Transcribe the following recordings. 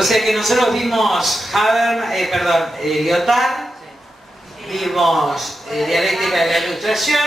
O sea que nosotros vimos Lyotard, vimos dialéctica de la ilustración,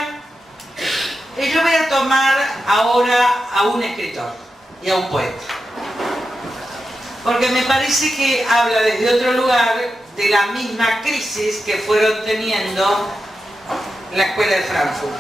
y yo voy a tomar ahora a un escritor y a un poeta. Porque me parece que habla desde otro lugar de la misma crisis que fueron teniendo la Escuela de Frankfurt.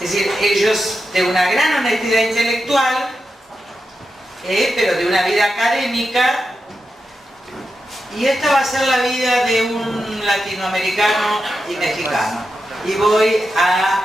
Es decir, ellos de una gran honestidad intelectual, pero de una vida académica, y esta va a ser la vida de un latinoamericano y mexicano. Y voy a,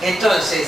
entonces,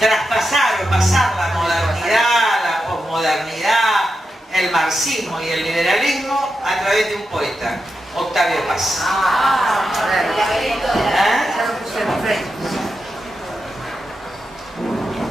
traspasar o pasar la modernidad, la posmodernidad, el marxismo y el liberalismo a través de un poeta, Octavio Paz.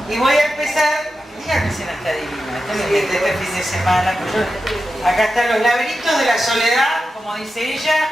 Y voy a empezar, mira que escena está divina, este fin de semana. Acá están Los laberintos de la soledad, como dice ella,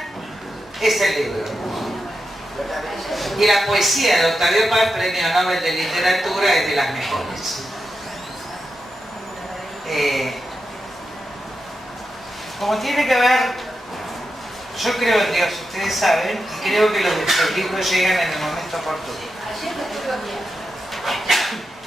es el libro. Y la poesía de Octavio Paz, Premio Nobel de Literatura, es de las mejores. Como tiene que ver, yo creo en Dios, ustedes saben, y creo que los libros llegan en el momento oportuno.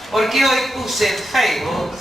Porque hoy puse en Facebook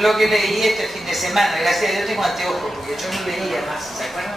lo que leí este fin de semana. Gracias a Dios tengo anteojos, porque yo no leía más, ¿se acuerdan?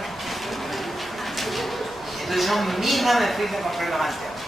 Entonces yo misma me fui a comprar los anteojos.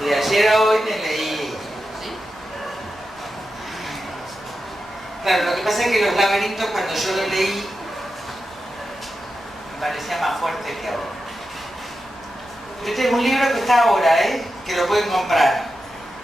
Y de ayer a hoy me leí. Claro, lo que pasa es que Los laberintos, cuando yo lo leí, me parecía más fuerte que ahora. Este es un libro que está ahora, que lo pueden comprar.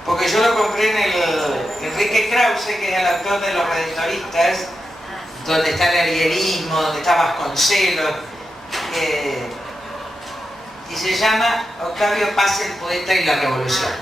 Porque yo lo compré en el Enrique Krause, que es el autor de Los redentoristas, donde está el arrierismo, donde está Vasconcelos, y se llama Octavio Paz, el poeta y la revolución.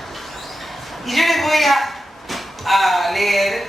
Y yo les voy a leer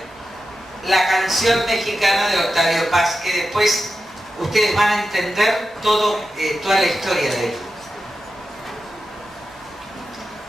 la canción mexicana de Octavio Paz, que después ustedes van a entender toda la historia de él.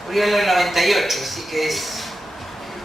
Murió en el 98, así que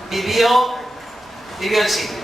vivió el siglo.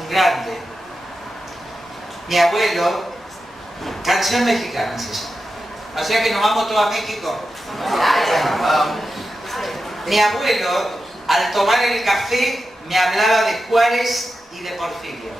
Un grande. Mi abuelo, canción mexicana se llama. O sea que nos vamos todos a México. Mi abuelo, al tomar el café, me hablaba de Juárez y de Porfirio.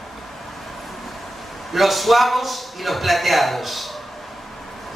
Los suavos y los plateados.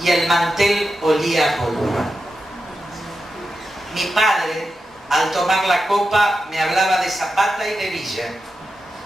Y el mantel olía a pólvora. Mi padre, al tomar la copa, me hablaba de Zapata y de Villa,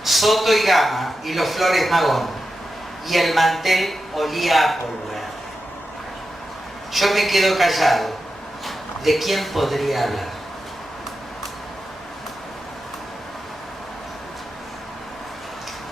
Soto y Gama y los Flores Magón, y el mantel olía a pólvora. Yo me quedo callado. ¿De quién podría hablar?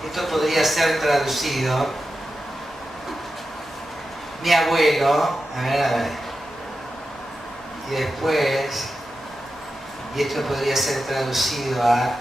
Esto podría ser traducido. Mi abuelo, a ver. Y después, y esto podría ser traducido a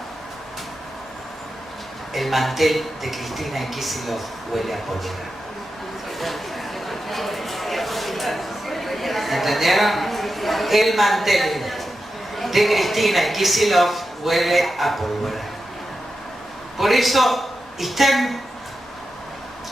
el mantel de Cristina Kicillof huele a pólvora. ¿Entendieron? El mantel de Cristina Kicillof huele a pólvora. Por eso es tan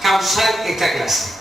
causal esta clase,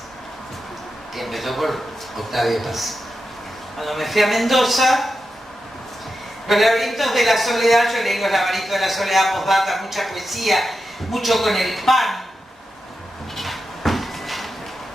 que empezó por Octavio Paz. Cuando me fui a Mendoza, Los laberintos de la soledad, yo leí Los laberintos de la soledad, postdata, mucha poesía, mucho con el pan.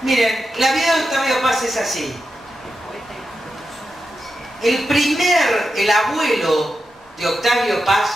Miren, la vida de Octavio Paz es así. El abuelo de Octavio Paz,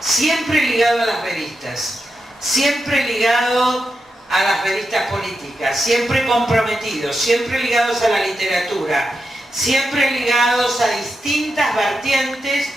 siempre ligado a las revistas, siempre ligado a las revistas políticas, siempre comprometidos, siempre ligados a la literatura, siempre ligados a distintas vertientes,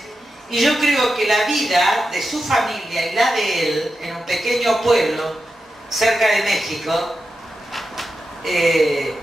y yo creo que la vida de su familia y la de él, en un pequeño pueblo cerca de México,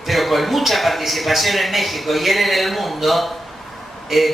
pero con mucha participación en México y él en el mundo,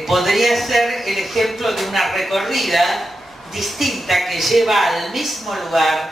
podría ser el ejemplo de una recorrida distinta que lleva al mismo lugar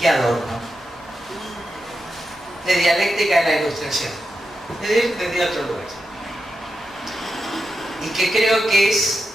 que Adorno, de dialéctica de la ilustración, desde otro lugar, y que creo que es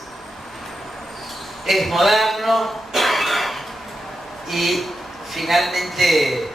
moderno, y finalmente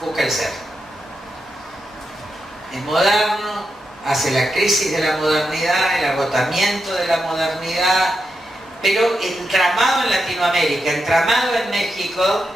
busca el ser. Es moderno, hace la crisis de la modernidad, el agotamiento de la modernidad, pero entramado en Latinoamérica, entramado en México,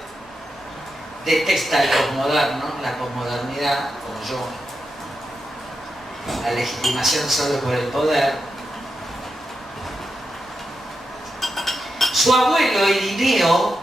detesta el posmoderno, la posmodernidad, como yo, la legitimación solo por el poder. Su abuelo, Irineo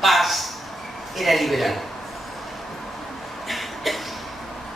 Paz, era liberal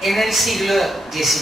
en el siglo XIX,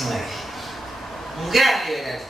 un gran liberal,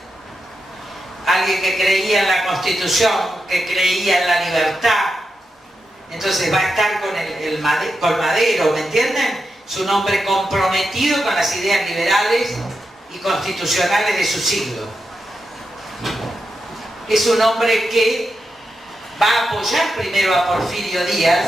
alguien que creía en la Constitución, que creía en la libertad. Entonces va a estar con Madero, ¿me entienden? Es un hombre comprometido con las ideas liberales y constitucionales de su siglo. Es un hombre que va a apoyar primero a Porfirio Díaz,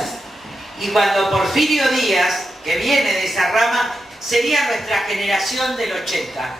y cuando Porfirio Díaz, que viene de esa rama, sería nuestra generación del 80.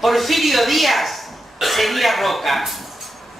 Porfirio Díaz sería Roca,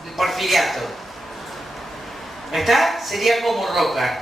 el porfiriato. ¿Está? Sería como Roca.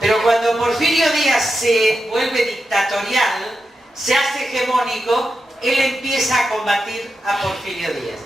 Pero cuando Porfirio Díaz se vuelve dictatorial, se hace hegemónico, él empieza a combatir a Porfirio Díaz.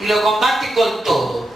Y lo combate con todo.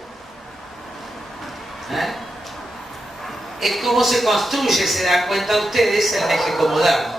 Es cómo se construye, se dan cuenta ustedes, el México moderno.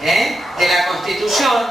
De la Constitución,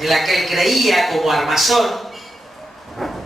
en la que él creía como armazón,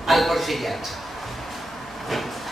al porfiriato.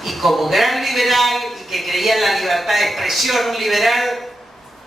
Y como gran liberal, y que creía en la libertad de expresión, un liberal,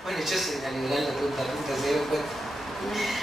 bueno, yo soy una liberal de punta a punta, se dio cuenta.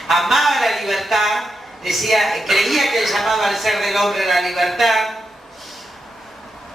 Amaba la libertad, decía, creía que el llamado al ser del hombre era la libertad,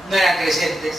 no eran creyentes.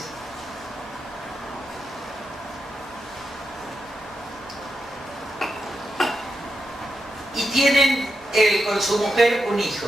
Y tienen él con su mujer un hijo,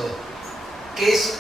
que es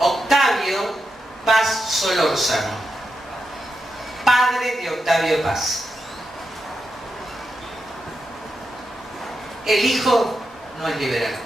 Octavio Paz Solórzano, padre de Octavio Paz. El hijo no es liberal.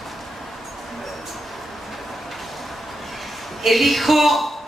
El hijo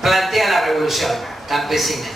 plantea la revolución campesina.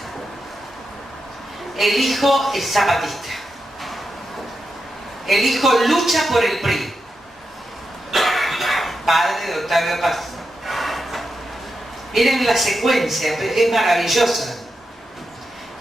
El hijo es zapatista. El hijo lucha por el PRI. Padre de Octavio Paz. Miren la secuencia, es maravillosa.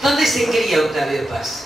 ¿Dónde se cría Octavio Paz?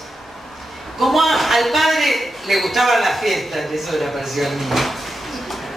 Como al padre le gustaban las fiestas, eso era parecido al mío.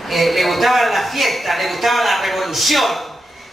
Le gustaban las fiestas, le gustaba la revolución,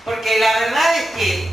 porque la verdad es que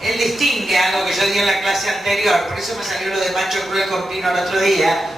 él distingue algo que yo di en la clase anterior, por eso me salió lo de macho cruel con Pino el otro día,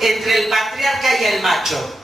entre el patriarca y el macho.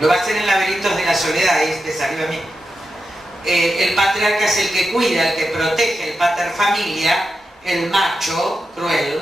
Lo va a hacer en Laberintos de la Soledad, ahí te salió a mí. El patriarca es el que cuida, el que protege, el pater familia. El macho cruel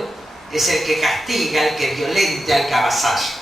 es el que castiga, el que violenta, el que avasalla.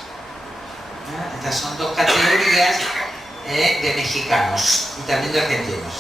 Estas son dos categorías de mexicanos y también de argentinos.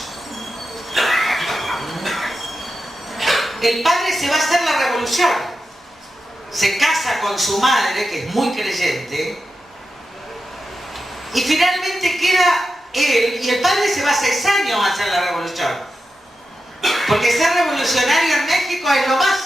El padre se va a hacer la revolución. Se casa con su madre, que es muy creyente, y finalmente queda él, y el padre se va 6 años a hacer la revolución. Porque ser revolucionario en México es lo más.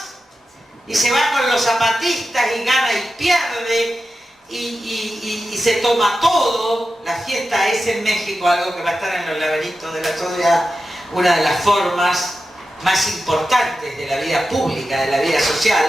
Y se va con los zapatistas y gana y pierde, y se toma todo. La fiesta es en México, algo que va a estar en los laberintos de la sociedad, una de las formas más importantes de la vida pública, de la vida social,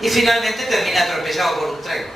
y finalmente termina atropellado por un tren,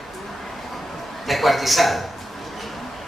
descuartizado.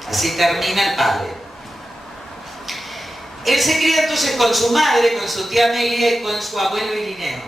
Así termina el padre. Él se cría entonces con su madre, con su tía Amelia y con su abuelo Irineo.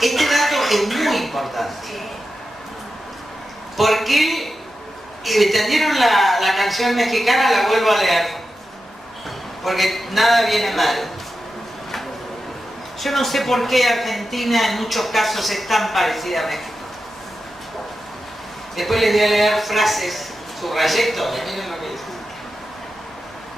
Este dato es muy importante, porque ¿entendieron la canción mexicana? La vuelvo a leer, porque nada viene mal. Yo no sé por qué Argentina en muchos casos es tan parecida a México. Después les voy a leer frases, subrayetos, miren lo que dice.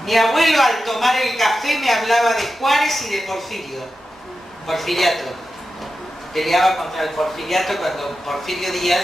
Mi abuelo al tomar el café me hablaba de Juárez y de Porfirio, Porfiriato. Peleaba contra el Porfiriato cuando Porfirio Díaz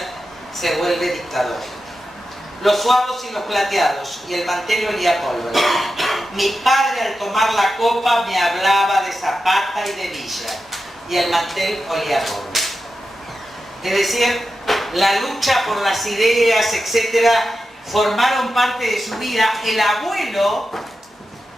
se vuelve dictador. los suavos y los plateados, y el mantel olía a pólvora. Mi padre al tomar la copa me hablaba de Zapata y de Villa, y el mantel olía a pólvora. Es decir, la lucha por las ideas, etcétera, formaron parte de su vida. El abuelo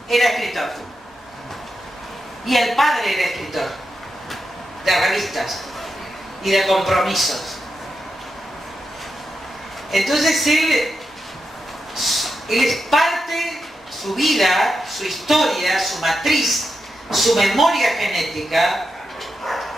era escritor y el padre era escritor de revistas y de compromisos. Entonces él es parte, su vida, su historia, su matriz, su memoria genética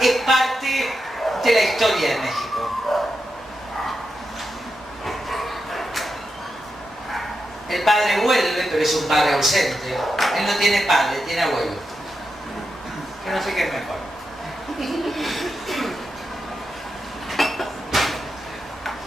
es parte de la historia de México. El padre vuelve, pero es un padre ausente. Él no tiene padre, tiene abuelo. Que no sé qué es mejor.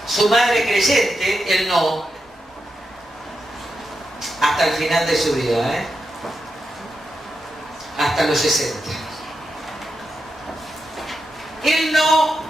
Su madre creyente, él no. Hasta el final de su vida, hasta los 60. Él no.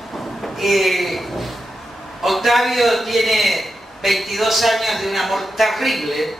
Octavio tiene 22 años de un amor terrible.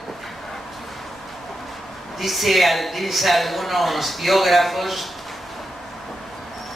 Dice algunos biógrafos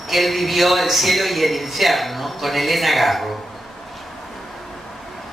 que él vivió el cielo y el infierno con Elena Garro.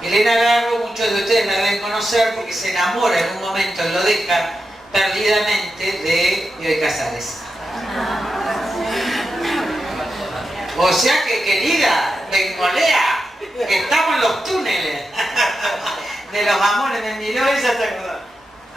Elena Garro, muchos de ustedes la deben conocer porque se enamora en un momento, lo deja perdidamente de Bioy Casares. O sea que, querida, bengolea, que estamos en los túneles de los amores. Me miró y ya te acordó.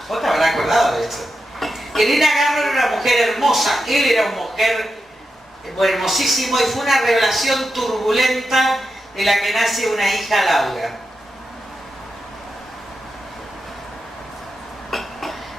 ¿Vos te habrás acordado de eso? Elena Garro era una mujer hermosa, él era una mujer hermosísimo, y fue una relación turbulenta de la que nace una hija, Laura.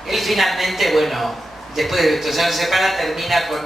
Él finalmente, bueno, después de que se separa, termina con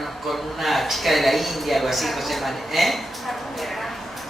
una chica de la India, algo así, José Manuel.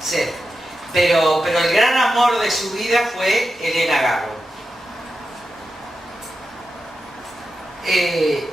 Sí. Pero el gran amor de su vida fue Elena Garro. Él,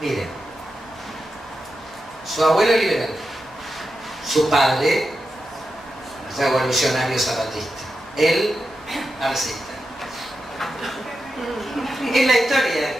miren, su abuelo liberal, su padre revolucionario zapatista, él marxista. Es la historia,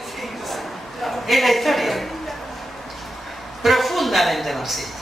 es la historia, profundamente marxista.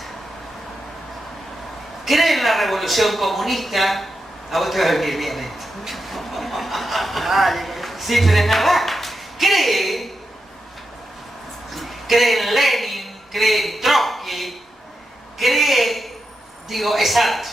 Cree en la revolución comunista. A vos te va a venir bien esto. Sí, pero es verdad. Cree en Lenin, cree en Trotsky, es arte.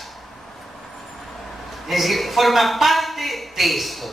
Es decir, forma parte de esto.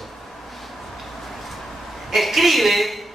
Escribe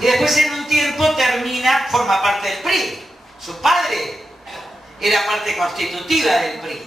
y después en un tiempo forma parte del PRI. Su padre era parte constitutiva del PRI.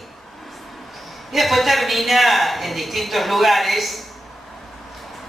Y después termina en distintos lugares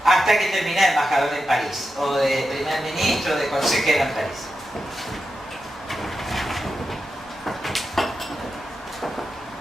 hasta que termina de embajador en París, o de primer ministro, de consejero en París.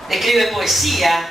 Escribe poesía,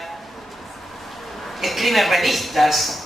escribe revistas,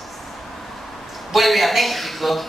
vuelve a México,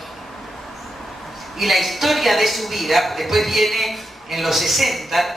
y la historia de su vida después viene en los 60,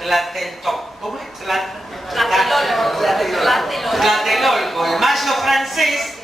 ¿cómo es? Tlatelolco, el mayo francés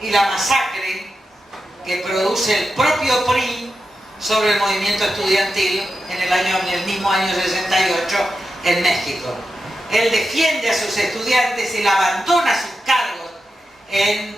y la masacre que produce el propio PRI sobre el movimiento estudiantil en el mismo año 68 en México. Él defiende a sus estudiantes, él abandona sus cargos en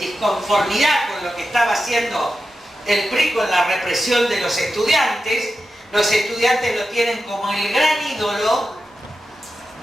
disconformidad con lo que estaba haciendo el PRI con la represión de los estudiantes. Los estudiantes lo tienen como el gran ídolo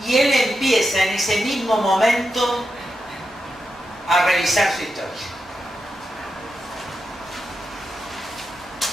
y él empieza en ese mismo momento a revisar su historia.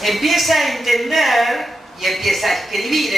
Empieza a entender y empieza a escribir,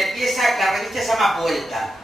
la revista se llama Vuelta.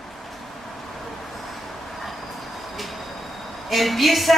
Empieza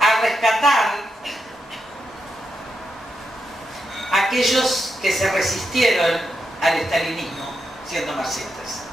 a rescatar a aquellos que se resistieron al estalinismo siendo marxistas.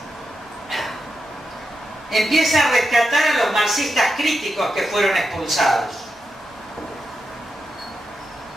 Empieza a rescatar a los marxistas críticos que fueron expulsados.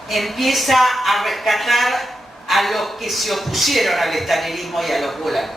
Empieza a rescatar a los que se opusieron al estalinismo y a los gulag.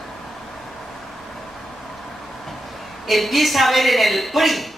empieza a ver en el PRI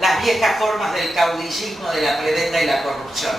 las viejas formas del caudillismo, de la prebenda y la corrupción.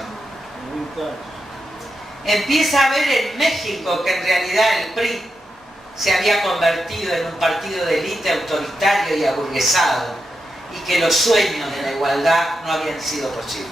Empieza a ver en México que en realidad el PRI se había convertido en un partido de élite autoritario y aburguesado, y que los sueños de la igualdad no habían sido posibles.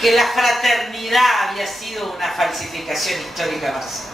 Que la fraternidad había sido una falsificación histórica marxista.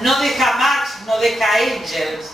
No deja Marx, no deja Engels,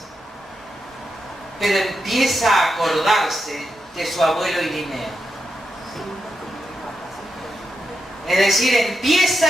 pero empieza a acordarse de su abuelo Irineo. Es decir, empieza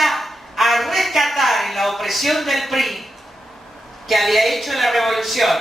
a rescatar en la opresión del PRI que había hecho la revolución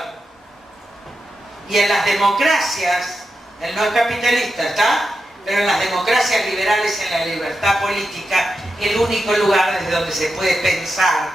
y en las democracias, él no es capitalista, ¿está? Pero en las democracias liberales, en la libertad política, el único lugar desde donde se puede pensar,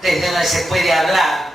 desde donde se puede hablar,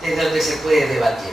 desde donde se puede debatir.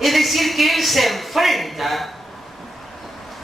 Es decir, que él se enfrenta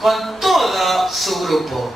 con todo su grupo.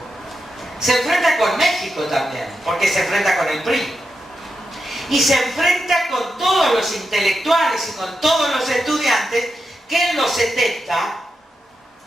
Se enfrenta con México también, porque se enfrenta con el PRI. Y se enfrenta con todos los intelectuales y con todos los estudiantes que en los 70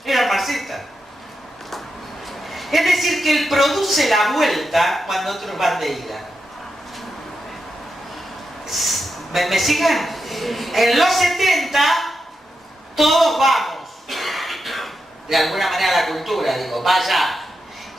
eran marxistas. Es decir, que él produce la vuelta cuando otros van de ida. ¿Me siguen? En los 70 todos vamos. De alguna manera la cultura, digo, vaya.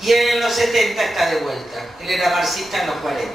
Y él en los 70 está de vuelta. Él era marxista en los 40.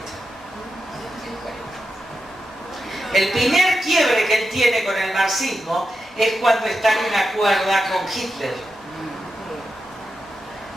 El primer quiebre que él tiene con el marxismo es cuando está en una cuerda con Hitler.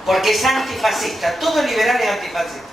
Porque es antifascista. Todo liberal es antifascista.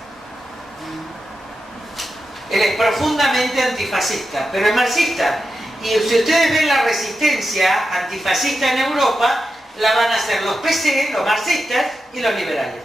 Él es profundamente antifascista, pero es marxista. Y si ustedes ven la resistencia antifascista en Europa, la van a hacer los PC, los marxistas y los liberales.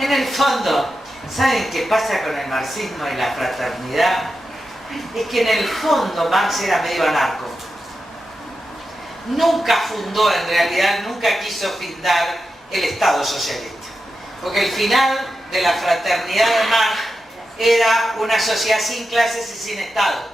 En el fondo, ¿saben qué pasa con el marxismo y la fraternidad? Es que en el fondo Marx era medio anarco. Nunca fundó, en realidad, nunca quiso fundar el Estado socialista. Porque el final de la fraternidad de Marx era una sociedad sin clases y sin Estado.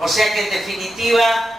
O sea que en definitiva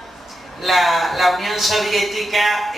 la Unión Soviética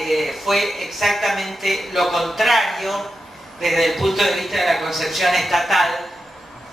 fue exactamente lo contrario desde el punto de vista de la concepción estatal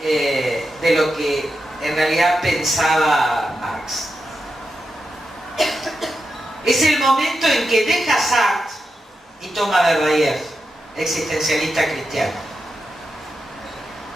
de lo que en realidad pensaba Marx. Es el momento en que deja Sartre y toma Verdaguer, existencialista cristiano.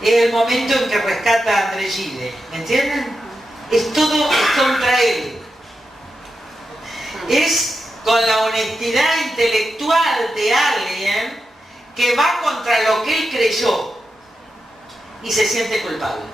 Es el momento en que rescata a André Gide, ¿me entienden? Es todo contra él. Es con la honestidad intelectual de alguien que va contra lo que él creyó y se siente culpable.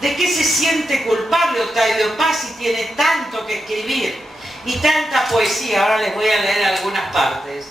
¿De qué se siente culpable Octavio Paz si tiene tanto que escribir y tanta poesía? Ahora les voy a leer algunas partes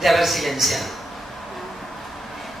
de haber silenciado.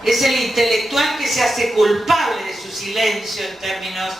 Es el intelectual que se hace culpable de su silencio en términos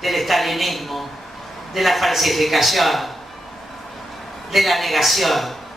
del estalinismo, de la falsificación, de la negación.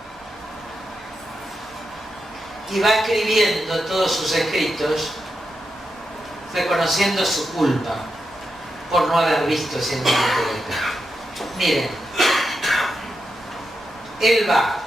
Y va escribiendo todos sus escritos reconociendo su culpa por no haber visto ese mundo intelectual. Miren, él va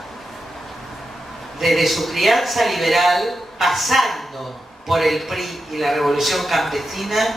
desde su crianza liberal, pasando por el PRI y la Revolución Campesina,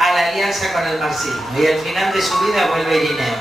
a la alianza con el marxismo. Y al final de su vida vuelve Irineo.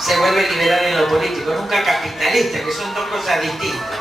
Se vuelve liberal en lo político, nunca capitalista, que son dos cosas distintas.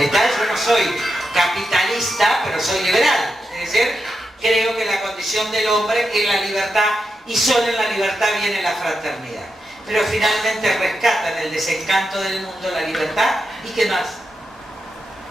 Yo no soy capitalista, pero soy liberal. Es decir, creo que la condición del hombre es la libertad y solo en la libertad viene la fraternidad. Pero finalmente rescata en el desencanto del mundo la libertad y ¿qué más?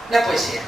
La poesía.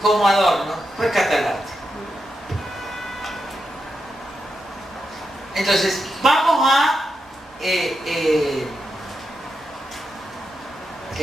Como adorno, rescata el arte. Entonces, vamos a... qué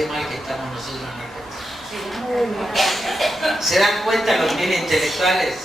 mal que estamos nosotros en la casa. ¿Se dan cuenta los bien intelectuales?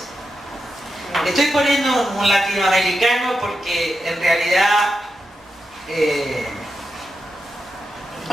Estoy poniendo un latinoamericano porque en realidad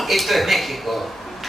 esto es México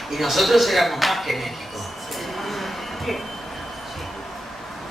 y nosotros éramos más que México.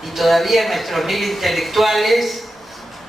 y todavía nuestros 1000 intelectuales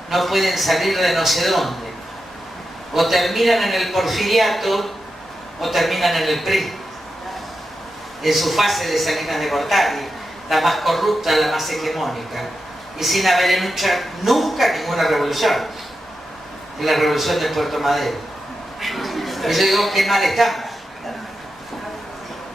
no pueden salir de no sé dónde. O terminan en el porfiriato o terminan en el PRI, en su fase de Salinas de Gortari, la más corrupta, la más hegemónica, y sin haber hecho nunca ninguna revolución, en la revolución de Puerto Madero. Y yo digo, qué mal estamos,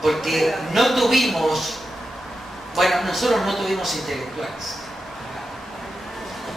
porque no tuvimos, bueno, nosotros no tuvimos intelectuales.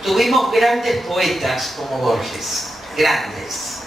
Tuvimos grandes poetas como Borges, grandes,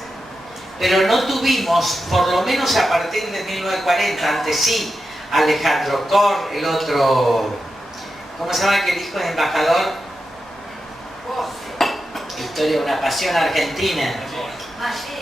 pero no tuvimos, por lo menos a partir de 1940, antes sí, Alejandro Cor, el otro, ¿cómo se llama aquel hijo de embajador? Historia de una pasión argentina,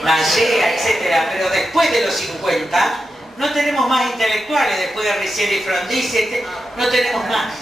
Mallea, etcétera. Pero después de los 50 no tenemos más intelectuales, después de Ricieri y Frondizi, no tenemos más.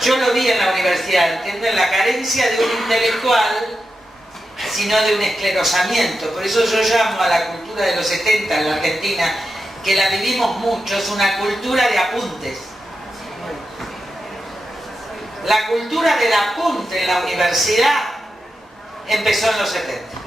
Yo lo vi en la universidad, ¿entienden? La carencia de un intelectual, sino de un esclerosamiento. Por eso yo llamo a la cultura de los 70 en la Argentina, que la vivimos mucho, es una cultura de apuntes. La cultura del apunte en la universidad empezó en los 70.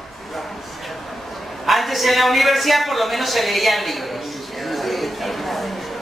Antes en la universidad por lo menos se leían libros.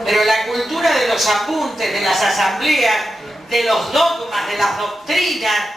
Pero la cultura de los apuntes, de las asambleas, de los dogmas, de las doctrinas,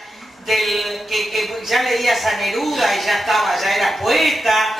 que ya leías a Neruda y ya era poeta,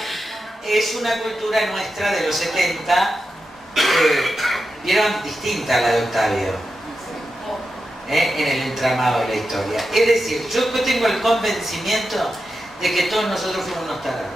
es una cultura nuestra de los 70, vieron, distinta a la de Octavio, en el entramado de la historia. Es decir, yo tengo el convencimiento de que todos nosotros fuimos unos tarados.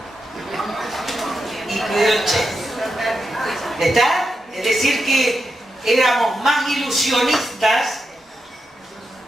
Y cuidado, che. ¿Está? Es decir, que éramos más ilusionistas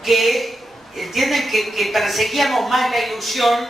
que, ¿entienden? Que perseguíamos más la ilusión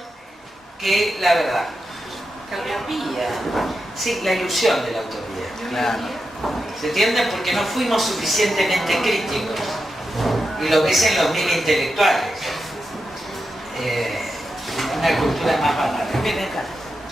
que la verdad. La utopía. Sí, la ilusión de la utopía. Claro. ¿Se entiende? Porque no fuimos suficientemente críticos. Y lo ves en los 1000 intelectuales. Una cultura más banal.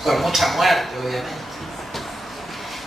Con mucha muerte, obviamente.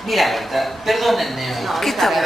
Mira, Berta, perdónenme. No, ¿Qué está pero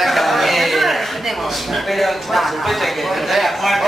por supuesto hay que entender la muerte,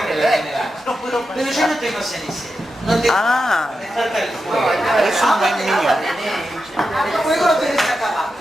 pero yo no tengo cenicero. No tengo. Ah. Me falta el fuego. Es un buen niño. El fuego lo tenés acá abajo.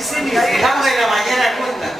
Llegamos de la mañana juntas.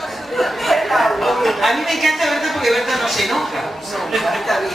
A mí me encanta Berta porque Berta no se enoja.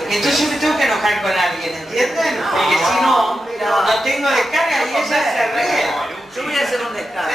Entonces yo me tengo que enojar con alguien, ¿entienden? Porque si no, no tengo descarga y ella se ríe. Yo voy a hacer un descargo.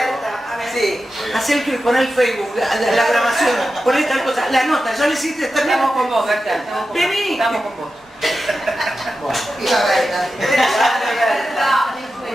Sí, hacer que poner el Facebook, la grabación, poner tal cosa, la nota, yo le hiciste estar Estamos con vos, Berta. Vení. Estamos con vos.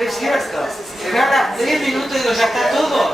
Es cierto. Pero ahora 10 minutos y digo, ya está todo.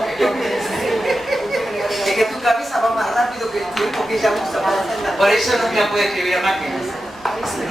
Es que tu cabeza va más rápido que el tiempo que ella usa para hacer. Por eso nunca puedo escribir a máquina.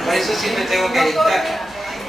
Por eso siempre tengo que dictar.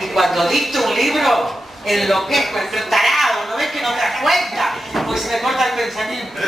Y cuando dicto un libro, enloquezco, el tarado, ¿no ves que no te das cuenta? Porque se me corta el pensamiento.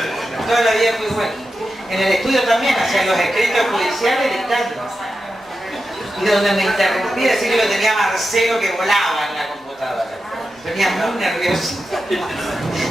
Toda la vida fui igual. En el estudio también hacían los escritos judiciales dictando. Y donde me interrumpía, decir que lo tenía Marcelo que volaba en la computadora. Venía muy nervioso.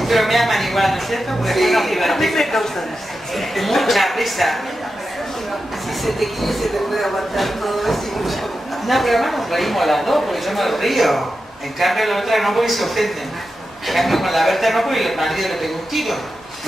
Pero me aman igual, ¿no es cierto? Porque nos divertimos. Mucha risa. Si se te quiere, se te puede aguantar todo eso y mucho más. No, pero además nos reímos las dos, porque yo me río. En cambio la otra no, porque se ofenden. En cambio con la Berta no, porque el marido le pegó un tiro. Eso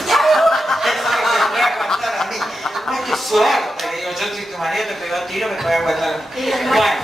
que me puede aguantar a mí. Ay, qué suerte. Le digo, yo si tu marido te pegó un tiro, me puede aguantar a mí. Bueno,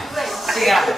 sigamos.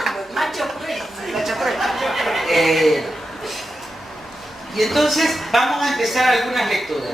Y entonces vamos a empezar algunas lecturas.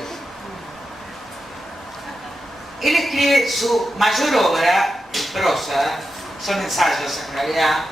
Él escribe su mayor obra, en prosa, son ensayos en realidad,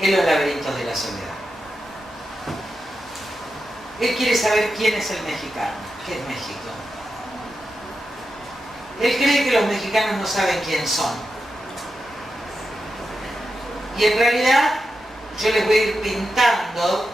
en Los laberintos de la soledad. Él quiere saber quién es el mexicano, qué es México. Él cree que los mexicanos no saben quién son. Y en realidad yo les voy a ir pintando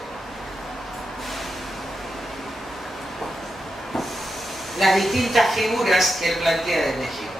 las distintas figuras que él plantea de México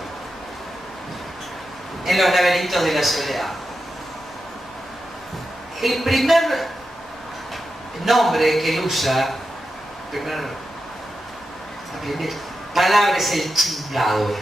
en Los laberintos de la soledad. El primer nombre que él usa, primer palabra es el chingado.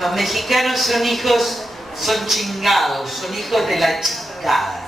Los mexicanos son chingados, son hijos de la chingada.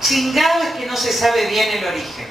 Chingado es que no se sabe bien el origen.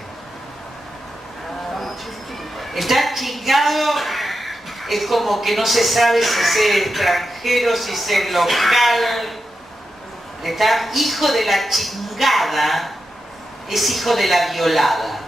Estar chingado es como que no se sabe si ser extranjero, si ser local. Estar hijo de la chingada es hijo de la violada.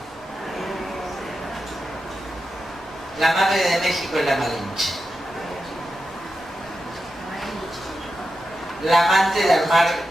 La madre de México es la Malinche. La amante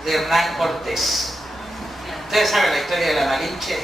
de Hernán Cortés. ¿Ustedes saben la historia de la Malinche?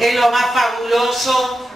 Es lo más fabuloso.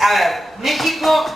A ver, México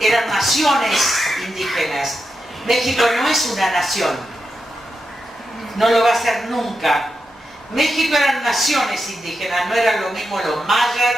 eran naciones indígenas. México no es una nación. No lo va a ser nunca. México eran naciones indígenas, no eran lo mismo los mayas,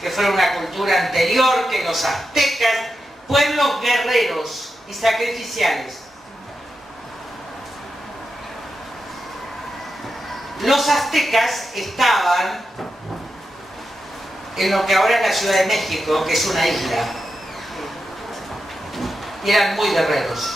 que fueron una cultura anterior, que los aztecas, pueblos guerreros y sacrificiales. Los aztecas estaban en lo que ahora es la Ciudad de México, que es una isla, y eran muy guerreros.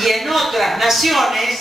Y en otras naciones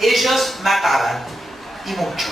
ellos mataban, y mucho.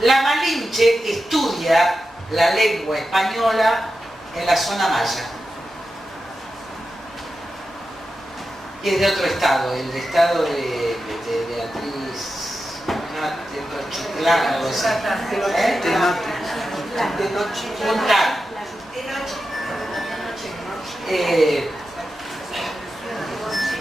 La Malinche estudia la lengua española en la zona maya. Y es de otro estado, el estado de Beatriz, Tenochtitlán, algo así.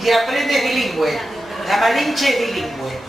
Y aprende bilingüe. La Malinche es bilingüe.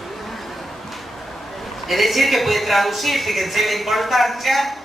Es decir, que puede traducir, fíjense la importancia,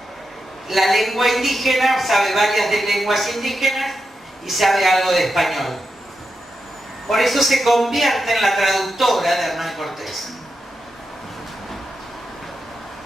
la lengua indígena, sabe varias de lenguas indígenas y sabe algo de español. Por eso se convierte en la traductora de Hernán Cortés.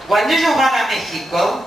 Cuando ellos van a México,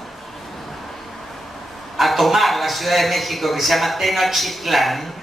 a tomar la Ciudad de México, que se llama Tenochtitlán,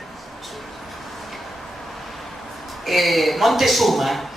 Montezuma,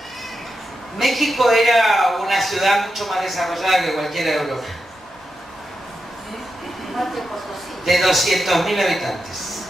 México era una ciudad mucho más desarrollada que cualquiera de Europa, de 200.000 habitantes,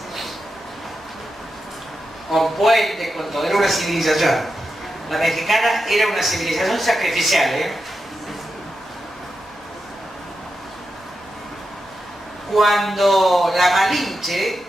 con puentes, con todo, era una civilización. La mexicana era una civilización sacrificial, Cuando la Malinche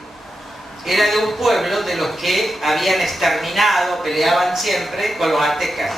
era de un pueblo de los que habían exterminado, peleaban siempre con los aztecas.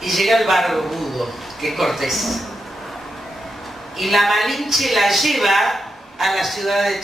Y llega el barbudo, que es Cortés. Y la Malinche la lleva a la ciudad de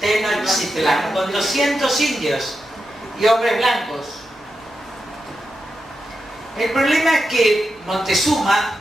Tenochtitlán con 200 indios y hombres blancos. El problema es que Montezuma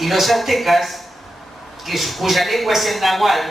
y los aztecas, cuya lengua es el náhuatl,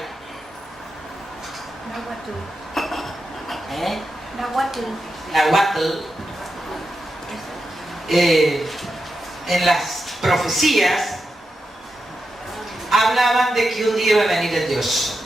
náhuatl, en las profecías hablaban de que un día iba a venir el Dios.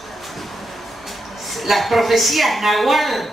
Las profecías náhuatl,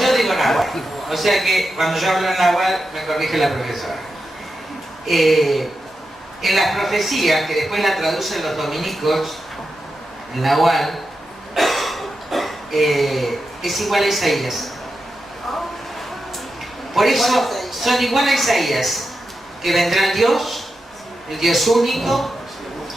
yo digo náhuatl, o sea que cuando yo hablo náhuatl me corrige la profesora. En las profecías, que después la traducen los dominicos, el náhuatl, es igual a Isaías. Por eso son igual a Isaías, que vendrá el Dios único,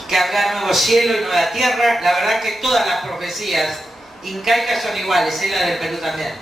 que habrá nuevo cielo y nueva tierra. La verdad que todas las profecías incaicas son iguales, la del Perú también.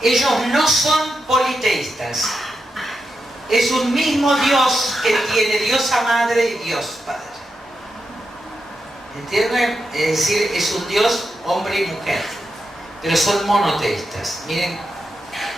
Ellos no son politeístas. Es un mismo Dios que tiene diosa madre y Dios padre. ¿Entienden? Es decir, es un Dios hombre y mujer. Pero son monoteístas.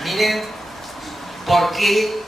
Miren por qué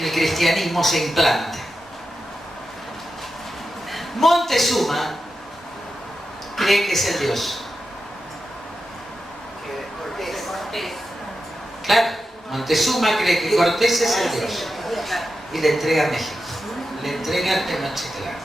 el cristianismo se implanta. Montezuma cree que es el Dios. Claro. Montezuma cree que Cortés es el Dios y le entrega a México, le entrega a Tenochtitlán.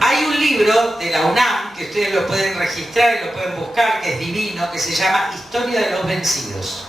Hay un libro de la UNAM, que ustedes lo pueden registrar y lo pueden buscar, que es divino, que se llama Historia de los Vencidos.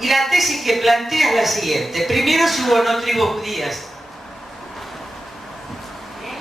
Y la tesis que plantea es la siguiente. Primero, si hubo no tribus judías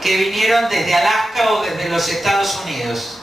que vinieron desde Alaska o desde los Estados Unidos.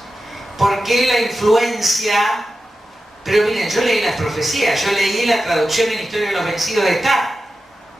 ¿Por qué la influencia? Pero miren, yo leí las profecías, yo leí la traducción en Historia de los Vencidos, está,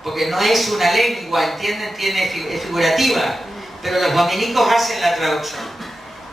porque no es una lengua, ¿entienden? Es figurativa, pero los dominicos hacen la traducción.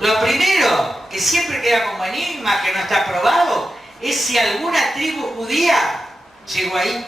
Lo primero, que siempre queda como enigma, que no está probado, es si alguna tribu judía llegó ahí.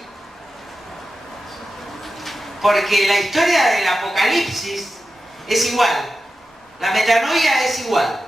Porque la historia del Apocalipsis es igual, la metanoia es igual.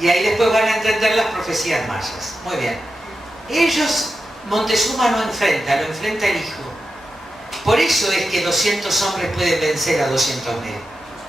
Y ahí después van a entender las profecías mayas. Muy bien. Ellos, Montezuma no enfrenta, lo enfrenta el hijo. Por eso es que 200 hombres pueden vencer a 200.000,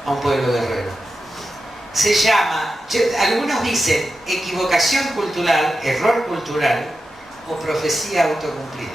a un pueblo guerrero. Se llama, algunos dicen, equivocación cultural, error cultural o profecía autocumplida.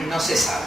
Y no se sabe.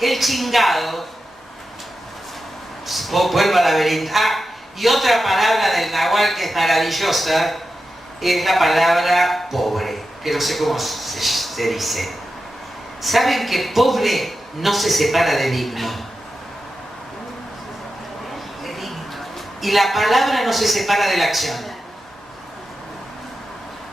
El chingado, vuelvo al laberinto. Y otra palabra del náhuatl que es maravillosa es la palabra pobre, que no sé cómo se dice. ¿Saben que pobre no se separa de digno? Y la palabra no se separa de la acción.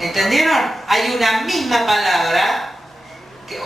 ¿Entendieron? Hay una misma palabra,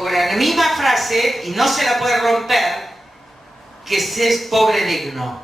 o la misma frase, y no se la puede romper, que es pobre digno.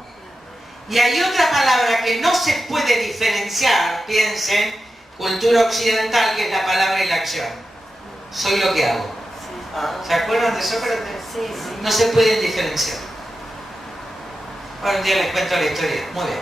Y hay otra palabra que no se puede diferenciar, piensen, cultura occidental, que es la palabra y la acción. Soy lo que hago. ¿Se acuerdan de Sócrates? No se pueden diferenciar. Ahora un día les cuento la historia. Muy bien.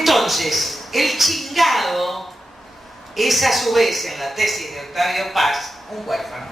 Entonces, el chingado es a su vez, en la tesis de Octavio Paz, un huérfano.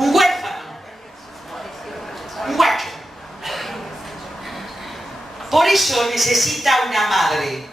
Un huérfano. Un guacho. Por eso necesita una madre.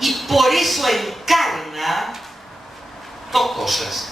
Y por eso encarna dos cosas.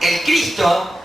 El Cristo,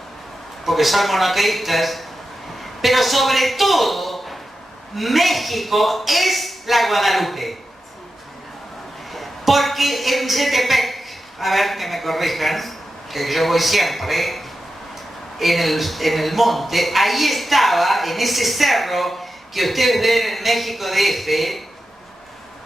porque son monoteístas, pero sobre todo, México es la Guadalupe. Porque en Yetepec, a ver que me corrijan, que yo voy siempre, en el monte, ahí estaba, en ese cerro que ustedes ven en México DF,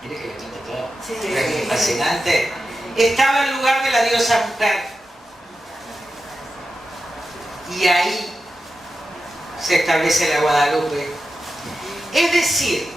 mire que todo, fascinante, estaba el lugar de la diosa mujer. Y ahí se establece la Guadalupe. Es decir,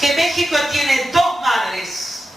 que México tiene dos madres,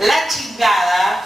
la chingada,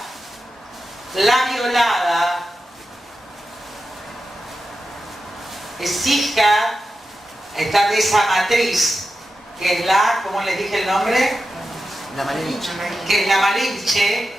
la violada, es hija, está de esa matriz, que es la, ¿cómo les dije el nombre? La Malinche. Que es la Malinche,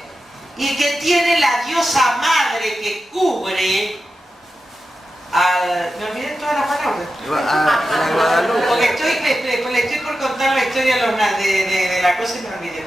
y que tiene la diosa madre que cubre al... Me olvidé todas las palabras. La Guadalupe. Porque le estoy por contar la historia de la cosa y me olvidé.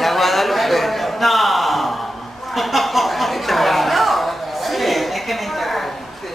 La Guadalupe. No. No. Sí, es que me interrumpe.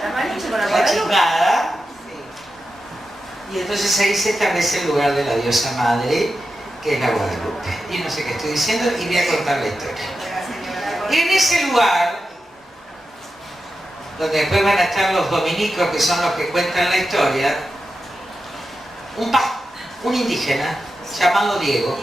La Malinche con la La Guadalupe. chingada. Y entonces ahí se establece el lugar de la diosa madre, que es la Guadalupe. Y no sé qué estoy diciendo y voy a contar la historia. En ese lugar, donde después van a estar los dominicos, que son los que cuentan la historia, un indígena llamado Diego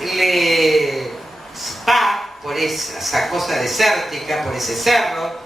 le va por esa cosa desértica, por ese cerro,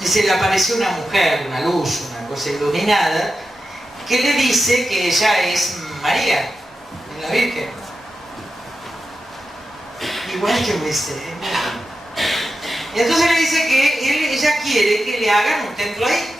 y se le apareció una mujer, una luz, una cosa iluminada, que le dice que ella es María, es la Virgen. Igual que Moisés. Y entonces le dice que ella quiere que le hagan un templo ahí.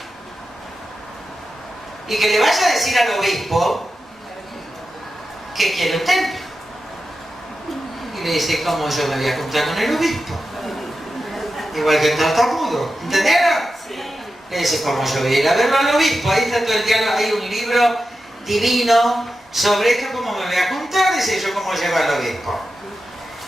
Y que le vaya a decir al obispo que quiere un templo. Y le dice, ¿cómo yo me voy a juntar con el obispo? Igual que el tartamudo. ¿Entendieron? Ese es como yo voy a ir a verlo al obispo, ahí está todo el diálogo, hay un libro divino sobre esto, cómo me voy a juntar, dice yo cómo llego al obispo.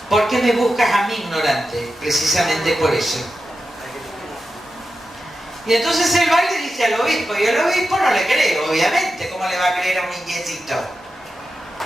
¿Por qué me buscas a mí ignorante? Precisamente por eso. Y entonces él va y le dice al obispo, y el obispo no le cree, obviamente, ¿cómo le va a creer a un indiecito?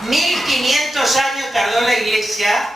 1500 años tardó la iglesia,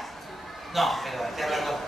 no, pero estoy hablando,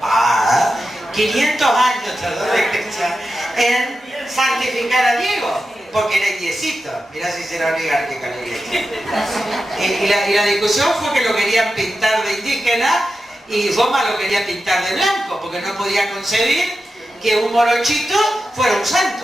500 años tardó la iglesia en santificar a Diego, porque era indiecito, mirá si será oligárquica la iglesia. Y la discusión fue que lo querían pintar de indígena y Roma lo quería pintar de blanco, porque no podía concebir que un morochito fuera un santo.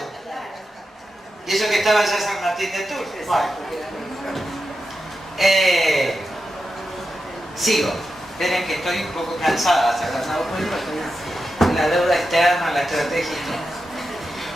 Y eso que estaba ya San Martín de Tours. Bueno. Sigo. Esperen que estoy un poco cansada, la deuda externa, la estrategia.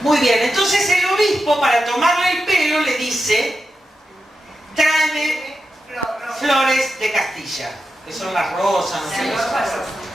Muy bien, entonces el obispo, para tomarle el pelo, le dice: tráeme flores de Castilla, que son las rosas, no sé qué son.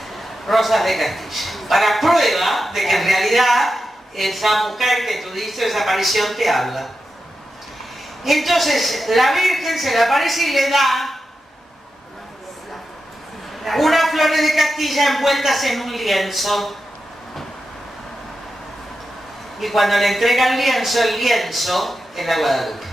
Rosas de Castilla. Para prueba de que en realidad esa mujer que tú dices, esa aparición te habla. Y entonces la Virgen se le aparece y le da unas flores de Castilla envueltas en un lienzo. Y cuando le entrega el lienzo es la Guadalupe.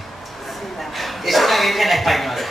Es una Virgen española.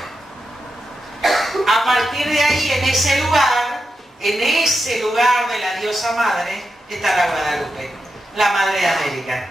A partir de ahí, en ese lugar de la diosa madre, está la Guadalupe, la madre de América.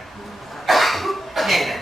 Mira,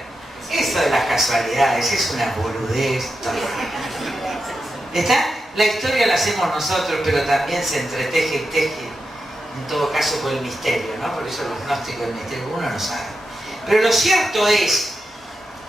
eso de las casualidades es una boludez. ¿Está? La historia la hacemos nosotros, pero también se entreteje y teje, en todo caso, por el misterio, ¿no? Por eso los gnósticos del misterio uno no sabe. Pero lo cierto es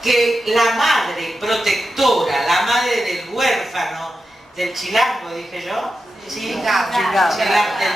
que la madre protectora, la madre del huérfano, del chilango, dije yo, ¿sí? Del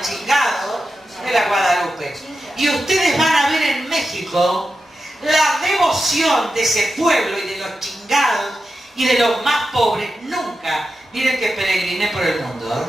chingado, de la Guadalupe. Y ustedes van a ver en México la devoción de ese pueblo y de los chingados y de los más pobres. Nunca, miren que peregriné por el mundo, ¿eh?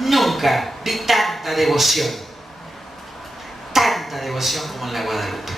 Nunca vi tanta devoción como en la Guadalupe.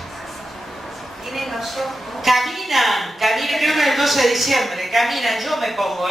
Caminan, creo que el 12 de diciembre, caminan, yo me pongo,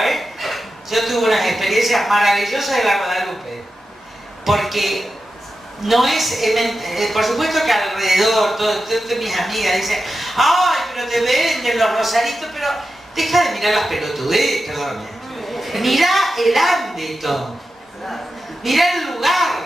yo tuve unas experiencias maravillosas de la Guadalupe, porque no es, por supuesto que alrededor, todas mis amigas dicen, ay, pero te venden los rosaritos, pero deja de mirar las pelotudez, perdón. Mirá el ámbito, mirá el lugar,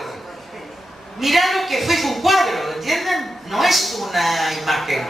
mirá lo que fue un cuadro, ¿entienden? No es una imagen,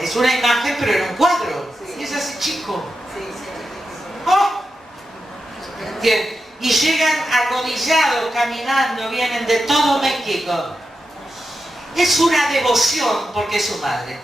es una imagen pero en un cuadro, y es así chico. ¡Oh! Bien. Y llegan arrodillados, caminando, vienen de todo México. Es una devoción porque es su madre.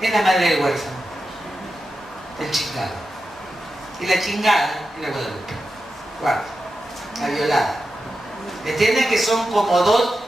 Es la madre del huérfano, del chingado. Y la chingada es la Guadalupe. Guarda, la violada. ¿Entienden que son como dos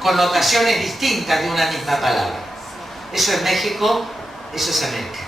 connotaciones distintas de una misma palabra? Eso es México, eso es América.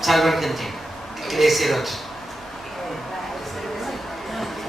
Salvo Argentina, que quiere decir otro.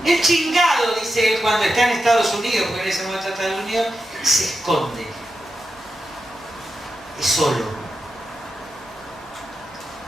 El chingado, dice él, cuando está en Estados Unidos, porque en ese momento está en Estados Unidos, se esconde. Es solo.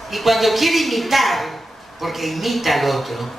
Y cuando quiere imitar, porque imita al otro,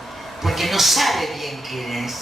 porque no sabe bien quién es,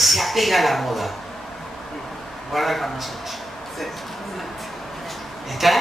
se apega a la moda. Guarda con nosotros. ¿Está?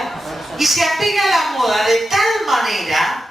Y se apega a la moda de tal manera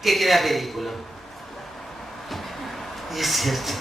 que queda ridículo. Y es cierto,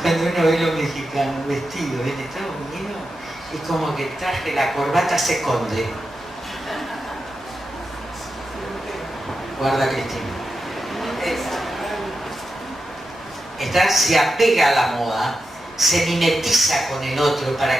cuando uno ve los mexicanos vestidos en Estados Unidos, es como que el traje, la corbata se esconde. Guarda, Cristina. Se apega a la moda, se mimetiza con el otro para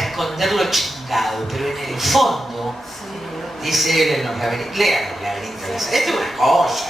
esconder lo chingado, pero en el fondo, dice él en los laberintos, lean los laberintos, esto es una cosa.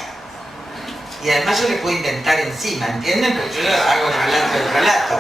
Y además yo le puedo inventar encima, ¿entienden? Porque yo hago relato del relato.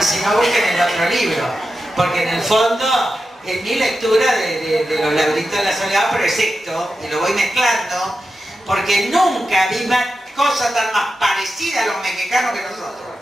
Y si no, busquen en otro libro. Porque en el fondo, en mi lectura de los laberintos de la soledad, pero exacto, y lo voy mezclando, porque nunca vi una cosa tan más parecida a los mexicanos que nosotros.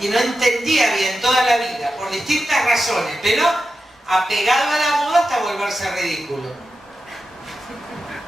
y no entendía bien toda la vida, por distintas razones, pero apegado a la moda hasta volverse ridículo.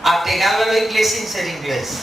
Apegado a lo inglés sin ser inglés.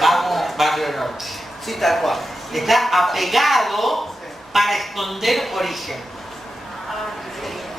Vamos, Barrio Norte. Sí, tal cual. Está apegado para esconder origen.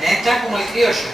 Está como el criollo.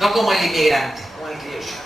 No como el inmigrante, como el criollo.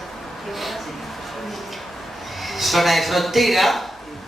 Zona de frontera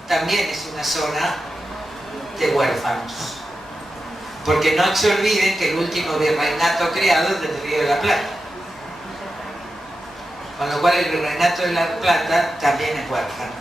también es una zona de huérfanos. Porque no se olviden que el último virreinato creado es del Río de la Plata. Con lo cual el virreinato de la Plata también es huérfano.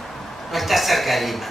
No está cerca de Lima.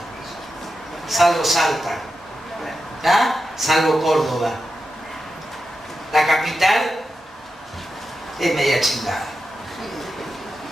Salvo Salta. ¿Ya? Salvo Córdoba. La capital es media chingada.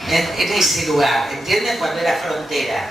En ese lugar, ¿entienden? Cuando era frontera.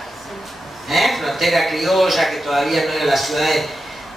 Frontera criolla, que todavía no era la ciudad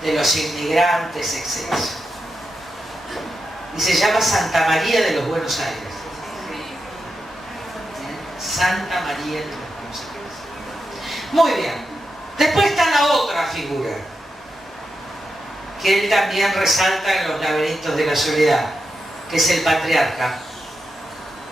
de los inmigrantes, etc. Y se llama Santa María de los Buenos Aires. Santa María de los Buenos Aires. Muy bien. Después está la otra figura, que él también resalta en los laberintos de la soledad, que es el patriarca.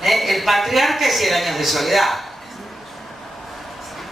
El patriarca es 100 años de soledad.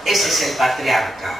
Ese es el patriarca.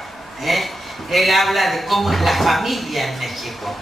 Él habla de cómo es la familia en México.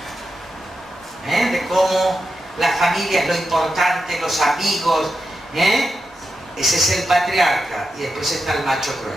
De cómo la familia es lo importante, los amigos. Ese es el patriarca. Y después está el macho cruel.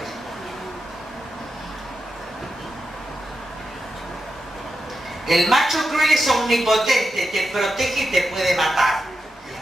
El macho cruel es omnipotente, te protege y te puede matar.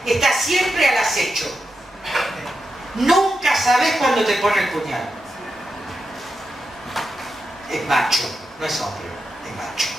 Está siempre al acecho. Nunca sabes cuándo te pone el puñal. Es macho, no es hombre, es macho.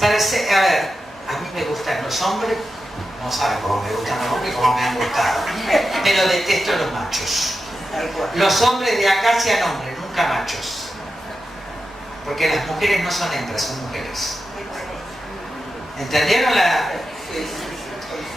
Parece, a ver, a mí me gustan los hombres, no saben cómo me gustan los hombres, cómo me han gustado, pero detesto los machos. Los hombres de acá sean hombres, nunca machos. Porque las mujeres no son hembras, son mujeres. ¿Entendieron la...?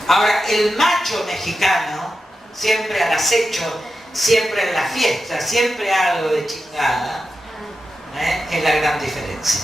Ahora, el macho mexicano, siempre al acecho, siempre en la fiesta, siempre algo de chingada, es la gran diferencia.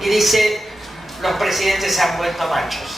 Y dice, los presidentes se han vuelto machos.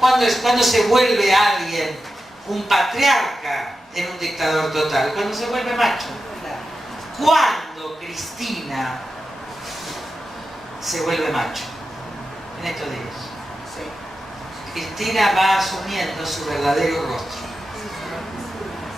¿Cuándo se vuelve alguien un patriarca en un dictador total? Cuando se vuelve macho. ¿Cuándo Cristina se vuelve macho? En estos días. Cristina va asumiendo su verdadero rostro,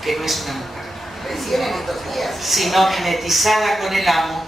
que no es una mujer, Recién en estos días. sino mimetizada con el amo,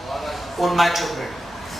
un macho cruel.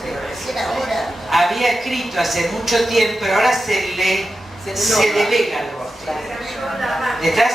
Pero recién ahora. Había escrito hace mucho tiempo, pero ahora se devela el rostro.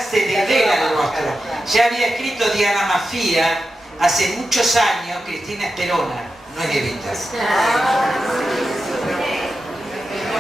Se devela el rostro. Ya había escrito Diana Mafia hace muchos años, Cristina Esperona, no es Evita.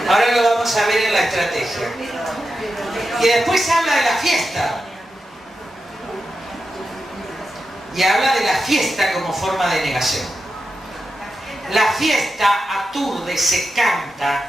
Ahora lo vamos a ver en la estrategia. Y después habla de la fiesta. Y habla de la fiesta como forma de negación. La fiesta aturde, se canta,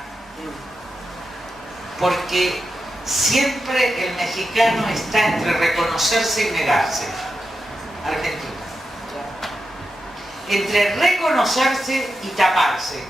porque siempre el mexicano está entre reconocerse y negarse. Argentina. Entre reconocerse y taparse.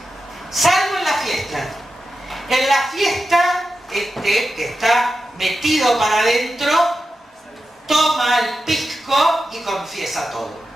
Salvo en la fiesta. En la fiesta, que está metido para adentro, toma el pisco y confiesa todo.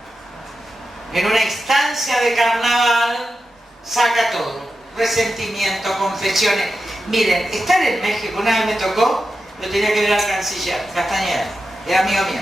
En una instancia de carnaval, saca todo. Resentimiento, confesiones. Miren, estar en México, una vez me tocó, lo tenía que ver al canciller, Castañeda, era amigo mío.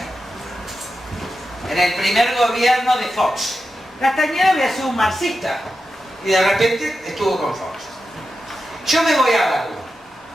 En el primer gobierno de Fox. Castañeda había sido un marxista y de repente estuvo con Fox. Yo me voy a verlo.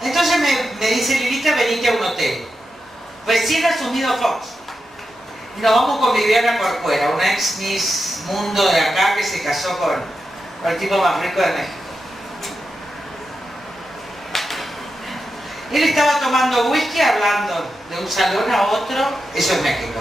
Entonces me dice Lilita, venite a un hotel. Recién asumido Fox. Y nos vamos con Viviana Corcuera, una ex Miss Mundo de acá que se casó con el tipo más rico de México. Él estaba tomando whisky hablando de un salón a otro. Eso es México,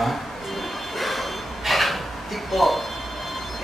Tipo,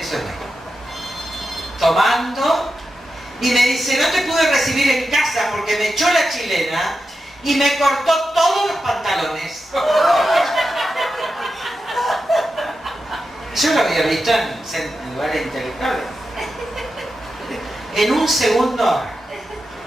eso es México. Tomando. Y me dice, no te pude recibir en casa porque me echó la chilena y me cortó todos los pantalones. Yo lo había visto en lugares intelectuales. En un segundo,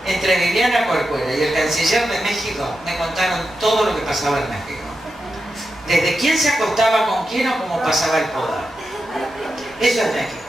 entre Viviana Corcuera y el canciller de México, me contaron todo lo que pasaba en México. Desde quién se acostaba con quién o cómo pasaba el poder. Eso es México.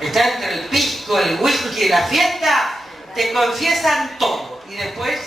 Está entre el pisco, el whisky y la fiesta, te confiesan todo y después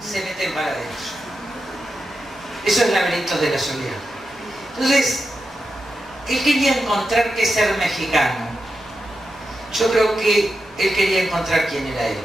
se meten para adentro. Eso es Laberintos de la Soledad. Entonces, él quería encontrar qué ser mexicano. Yo creo que él quería encontrar quién era él.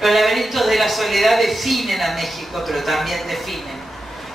Los Laberintos de la Soledad definen a México, pero también definen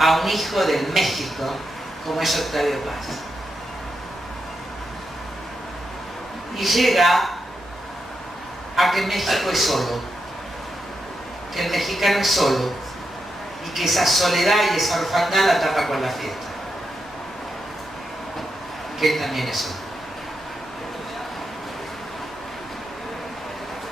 a un hijo del México como es Octavio Paz. Y llega a que México es solo, que el mexicano es solo y que esa soledad y esa orfandad la tapa con la fiesta, que él también es solo.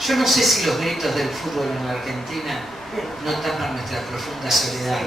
Yo no sé si los gritos del fútbol en la Argentina no tapan nuestra profunda soledad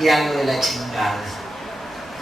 y algo de la chingada,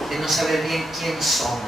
de no saber bien quién somos.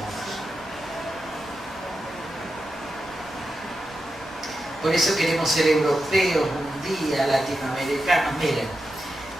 Por eso queremos ser europeos un día, latinoamericanos. Miren,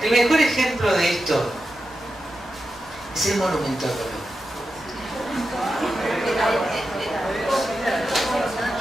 el mejor ejemplo de esto es el Monumento a Colón.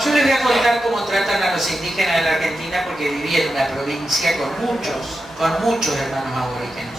Yo les voy a contar cómo tratan a los indígenas de la Argentina porque viví en una provincia con muchos hermanos aborígenes.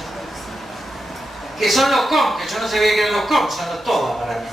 Que son los com, que yo no sabía que eran los com, son los toba para mí.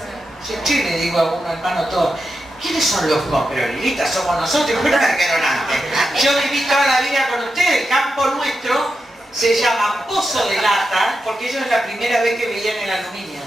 Si en Chile digo a un hermano toba, ¿quiénes son los com? Pero Lilita, somos nosotros, pero me quedaron antes. Yo viví toda la vida con ustedes, el campo nuestro se llama Pozo de Lata, porque ellos es la primera vez que veían el aluminio.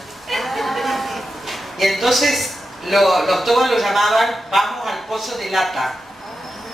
Y entonces los tobas lo llamaban vamos al Pozo de Lata,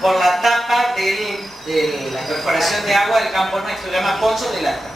por la tapa de la perforación de agua del campo nuestro, se llama Pozo de Lata.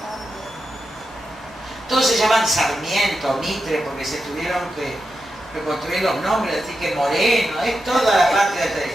Todos se llaman Sarmiento, Mitre, porque se tuvieron que reconstruir los nombres, así que Moreno, es toda la parte de atrás.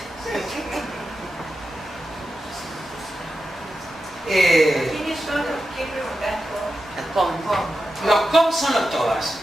¿Quiénes son los que preguntan? Los com son los tobas.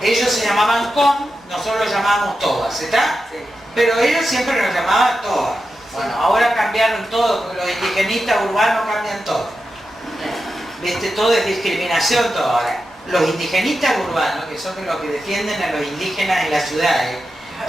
Ellos se llamaban com, nosotros los llamábamos tobas, ¿está? Sí. Pero ellos siempre nos llamaban tobas. Bueno, ahora cambiaron todo, porque los indigenistas urbanos cambian todo. ¿Viste? Todo es discriminación, todo ahora. Los indigenistas urbanos, que son los que defienden a los indígenas en las ciudades,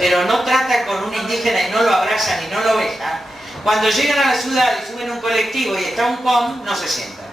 pero no tratan con un indígena y no lo abrazan y no lo besan, cuando llegan a la ciudad y suben un colectivo y está un com, no se sientan.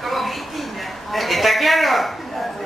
Como Cristina. ¿Está claro?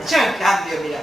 Yo en cambio, mira,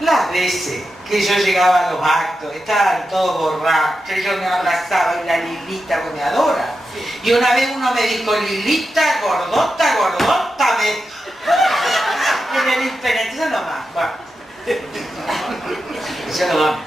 las veces que yo llegaba a los actos, estaban todos borrachos, yo me abrazaba y la Lilita que me adora. Y una vez uno me dijo, Lilita, gordota, gordota, en el impenetrable nomás. Bueno. Yo lo amo.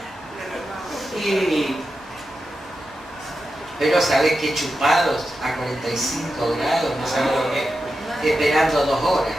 Pero ¿sabés qué chupados a 45 grados? No sabés lo que es, esperando 2 horas.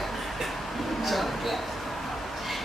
Son claro.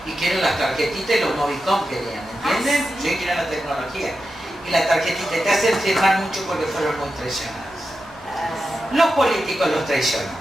Y quieren las tarjetitas y los Movicom querían, ¿entienden? Sí, quieren la tecnología. Y la tarjetita te hacen firmar mucho porque fueron muy traicionados. Los políticos los traicionan.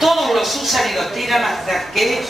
Todos los usan y los tiran hasta que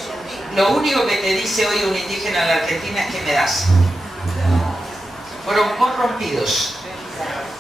lo único que te dice hoy un indígena en la Argentina es que me das. Fueron corrompidos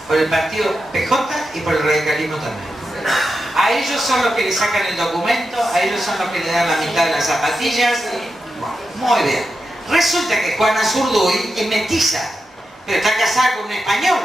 por el partido PJ y por el radicalismo también. A ellos son los que le sacan el documento, a ellos son los que le dan la mitad de las zapatillas. Muy bien. Resulta que Juana Zurduy es mestiza, pero está casada con un español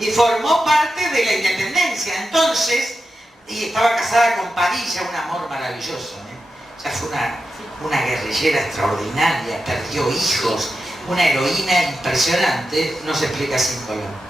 y formó parte de la independencia. Entonces, y estaba casada con Padilla, un amor maravilloso. O sea, fue una guerrillera extraordinaria, perdió hijos, una heroína impresionante, no se explica sin Colón.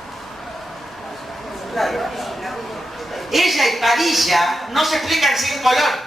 Ella y Padilla no se explican sin Colón.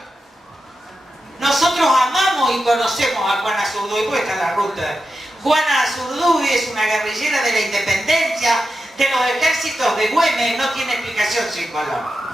Nosotros amamos y conocemos a Juana Zurduy, pues está en la ruta. Juana Zurduy es una guerrillera de la independencia, de los ejércitos de Güemes, no tiene explicación sin Colón.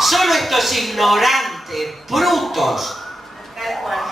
Solo estos ignorantes, brutos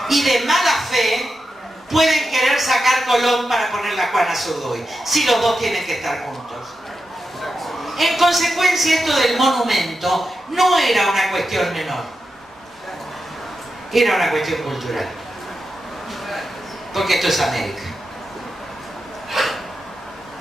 y de mala fe pueden querer sacar Colón para poner la Juana Zurduy, si los dos tienen que estar juntos. En consecuencia, esto del monumento no era una cuestión menor. Era una cuestión cultural. Porque esto es América.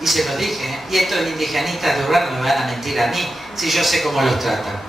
Y se lo dije, ¿eh? Y estos indigenistas de Urrá no me van a mentir a mí, si yo sé cómo los tratan.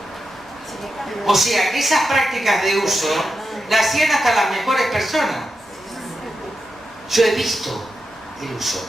O sea, que esas prácticas de uso las hacían hasta las mejores personas. Yo he visto el uso.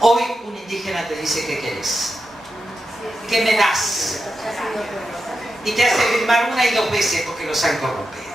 Hoy un indígena te dice ¿qué querés? ¿Qué me das? Y te hace firmar una y dos veces porque los han corrompido.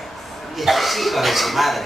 Y estos hijos de su madre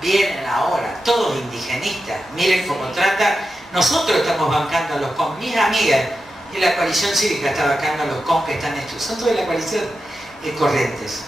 vienen ahora, todos indigenistas, miren cómo tratan. Nosotros estamos bancando a los CON, mis amigas y la coalición cívica está bancando a los CON que están estudiando, son todos de la coalición Corrientes,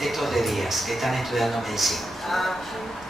estos de Díaz, que están estudiando medicina.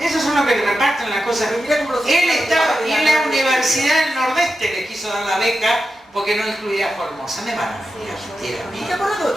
Esos son los que reparten las cosas. Él estaba en la Universidad del Nordeste, le quiso dar la beca porque no incluía Formosa. Me van a mentir a mí.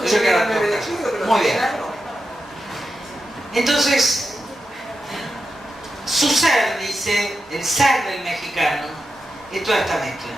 Yo quiero la muy bien. Entonces, su ser, dice, el ser del mexicano, es toda esta mezcla.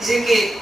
Dice que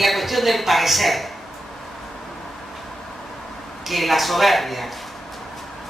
la cuestión del parecer, que la soberbia,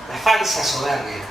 la falsa soberbia,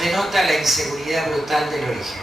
denota la inseguridad brutal del origen,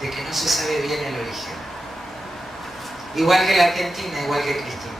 de que no se sabe bien el origen. Igual que la Argentina, igual que Cristina.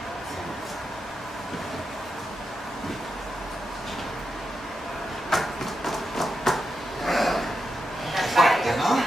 Fuerte, ¿no?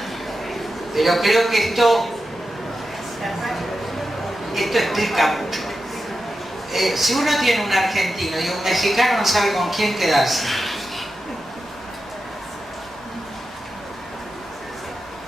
Pero creo que esto explica mucho. Si uno tiene un argentino y un mexicano no sabe con quién quedarse.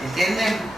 ¿Entienden?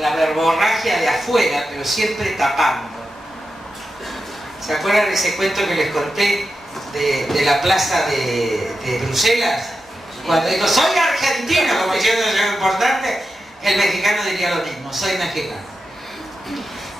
La verborragia de afuera, pero siempre tapando. ¿Se acuerdan de ese cuento que les conté de la plaza de Bruselas? Cuando digo, soy argentino, como diciendo que es importante, el mexicano diría lo mismo, soy mexicano.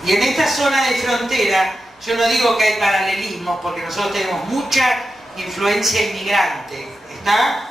Y en esta zona de frontera, yo no digo que hay paralelismo, porque nosotros tenemos mucha influencia inmigrante, ¿está?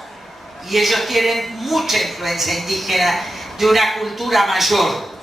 Y ellos tienen mucha influencia indígena de una cultura mayor.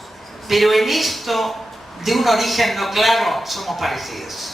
Pero en esto, de un origen no claro, somos parecidos.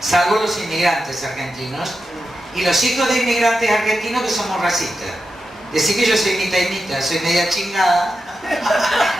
Salvo los inmigrantes argentinos y los hijos de inmigrantes argentinos que somos racistas. Decir que yo soy mitad, soy media chingada,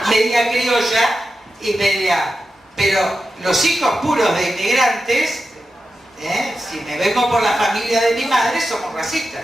media criolla y media... Pero los hijos puros de inmigrantes, si me vengo por la familia de mi madre, somos racistas.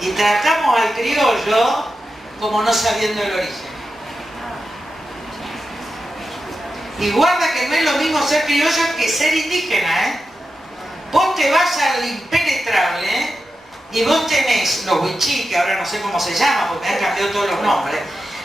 Y tratamos al criollo como no sabiendo el origen. Y guarda que no es lo mismo ser criollo que ser indígena, ¿eh? Vos te vas al impenetrable, ¿eh? Y vos tenés los wichí, que ahora no sé cómo se llama, porque han cambiado todos los nombres.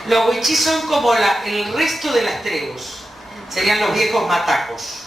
Los wichí son como el resto de las tribus. Serían los viejos matacos.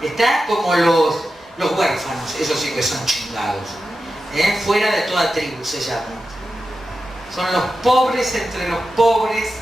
Está como los huérfanos, esos sí que son chingados. Fuera de toda tribu se llaman. Son los pobres entre los pobres.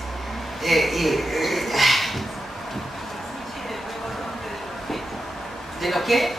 ¿De los qué?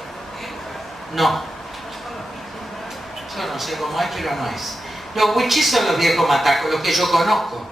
No. Yo no sé cómo es, pero no es. Los wichís son los viejos matacos, los que yo conozco.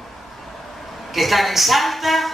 Que están en Salta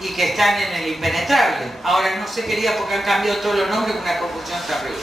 y que están en el Impenetrable. Ahora no sé qué día porque han cambiado todos los nombres con una confusión terrible.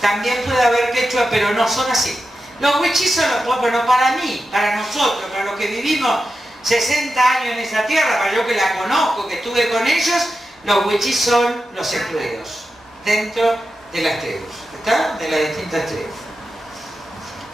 También puede haber quechua, pero no son así. Los wichís son los, bueno, para mí, para nosotros, para los que vivimos 60 años en esa tierra, para yo que la conozco, que estuve con ellos, los wichís son los excluidos dentro de las tribus, ¿está? De las distintas tribus.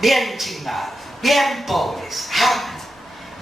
Bien chingados, bien pobres.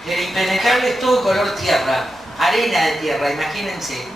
El Impenetrable es todo color tierra, arena de tierra, imagínense.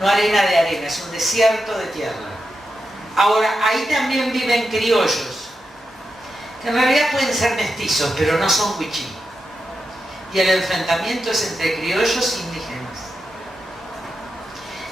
No arena de arena, es un desierto de tierra. Ahora, ahí también viven criollos, que en realidad pueden ser mestizos, pero no son wichí. Y el enfrentamiento es entre criollos e indígenas.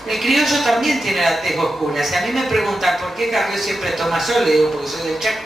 El criollo también tiene la tez oscura. Si a mí me preguntan por qué Carrió siempre toma sol, le digo porque soy del Chaco.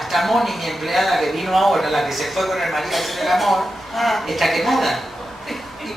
Hasta Moni, mi empleada que vino ahora, la que se fue con el marido a hacer el amor, está quemada.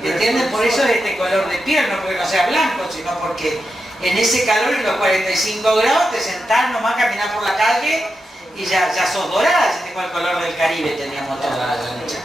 ¿Entienden? Por eso es este color de piel, no porque no sea blanco, sino porque en ese calor, en los 45 grados, te sentás nomás, caminás por la calle y ya sos dorada, ese tipo el color del Caribe teníamos toda la noche.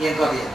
y en Corrientes.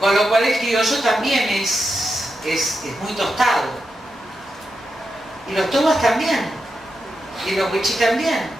Con lo cual el criollo también es muy tostado. Y los tobas también. Y los wichí también.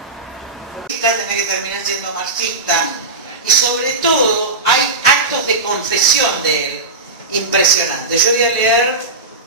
Tiene que terminar siendo marxista. Y sobre todo hay actos de confesión de él impresionantes. Yo voy a leer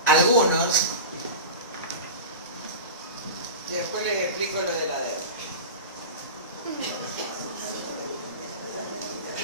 algunos. Y después les explico los de la deuda.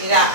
Mirá.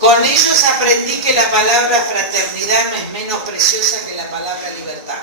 Con ellos aprendí que la palabra fraternidad no es menos preciosa que la palabra libertad.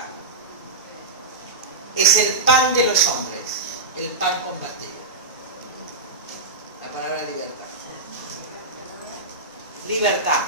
Es el pan de los hombres, el pan combatido. La palabra libertad. Libertad.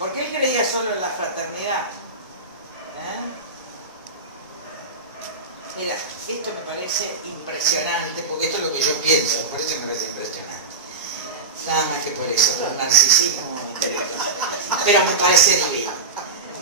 Porque él creía solo en la fraternidad. Mira, esto me parece impresionante, porque esto es lo que yo pienso, por eso me parece impresionante. Nada más que por eso, por narcisismo intelectual. Pero me parece divino.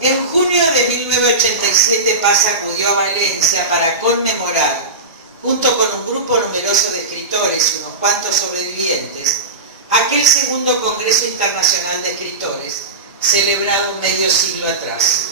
En junio de 1987 Paz acudió a Valencia para conmemorar, junto con un grupo numeroso de escritores y unos cuantos sobrevivientes, aquel segundo Congreso Internacional de Escritores, celebrado medio siglo atrás.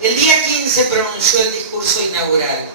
El día 15 pronunció el discurso inaugural.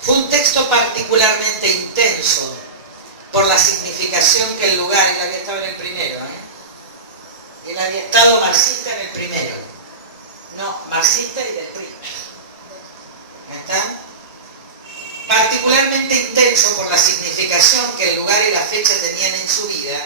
Fue un texto particularmente intenso, por la significación que el lugar, él había estado en el primero, él había estado marxista en el primero, no, marxista y del PRI, ¿está? Particularmente intenso por la significación que el lugar y la fecha tenían en su vida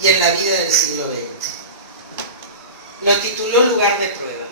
y en la vida del siglo XX. Lo tituló Lugar de Prueba.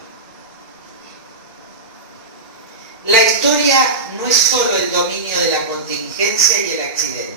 La historia no es solo el dominio de la contingencia y el accidente.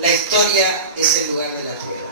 La historia es el lugar de la prueba.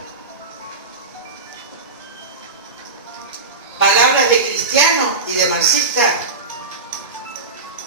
Palabras de cristiano y de marxista.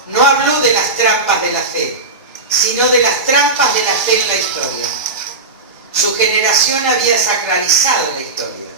No habló de las trampas de la fe, sino de las trampas de la fe en la historia. Su generación había sacralizado la historia,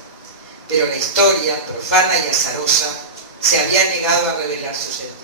pero la historia, profana y azarosa, se había negado a revelar su sentido.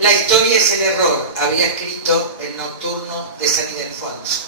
La historia es el error, había escrito el Nocturno de San Ildefonso.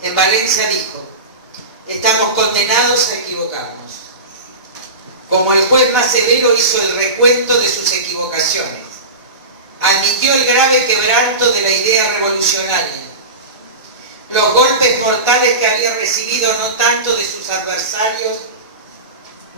En Valencia dijo, estamos condenados a equivocarnos. Como el juez más severo hizo el recuento de sus equivocaciones, admitió el grave quebranto de la idea revolucionaria, los golpes mortales que había recibido no tanto de sus adversarios,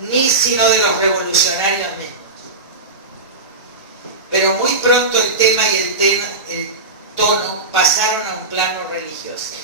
ni sino de los revolucionarios mismos. Pero muy pronto el tema y el tono pasaron a un plano religioso.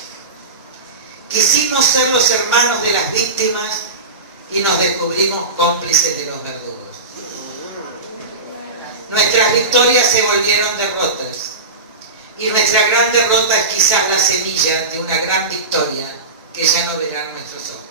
Quisimos ser los hermanos de las víctimas y nos descubrimos cómplices de los verdugos. Nuestras victorias se volvieron derrotas y nuestra gran derrota es quizás la semilla de una gran victoria que ya no verán nuestros ojos.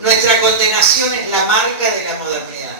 Nuestra condenación es la marca de la modernidad.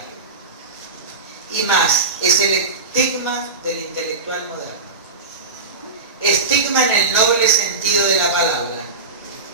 Y más, es el estigma del intelectual moderno. Estigma en el noble sentido de la palabra,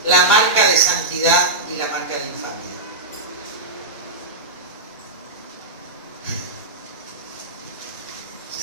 la marca de santidad y la marca de infamia.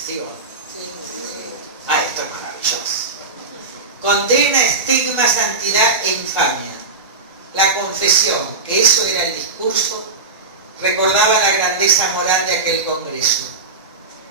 ¿Sigo? Ah, esto es maravilloso. Condena, estigma, santidad e infamia. La confesión, que eso era el discurso, recordaba la grandeza moral de aquel congreso,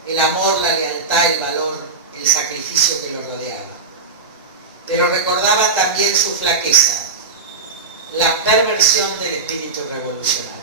el amor, la lealtad, el valor, el sacrificio que lo rodeaba. Pero recordaba también su flaqueza, la perversión del espíritu revolucionario.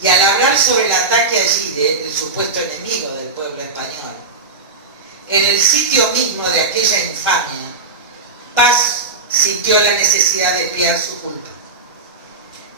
Y al hablar sobre el ataque a Gide, el supuesto enemigo del pueblo español, en el sitio mismo de aquella infamia, Paz sintió la necesidad de expiar su culpa.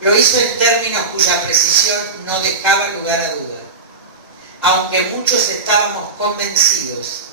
Lo hizo en términos cuya precisión no dejaba lugar a duda, aunque muchos estábamos convencidos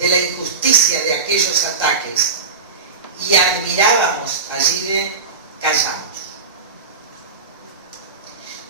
de la injusticia de aquellos ataques y admirábamos a Gide, callamos.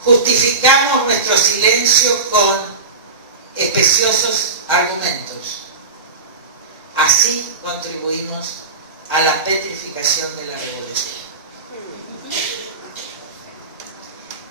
Justificamos nuestro silencio con especiosos argumentos. Así contribuimos a la petrificación de la revolución.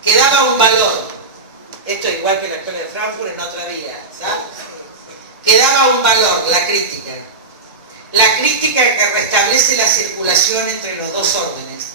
Quedaba un valor, esto es igual que la Escuela de Frankfurt en otra vida, ¿sabes? Quedaba un valor, la crítica, La crítica que restablece la circulación entre los dos órdenes,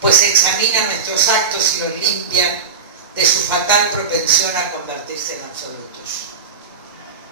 pues examina nuestros actos y los limpia de su fatal propensión a convertirse en absolutos.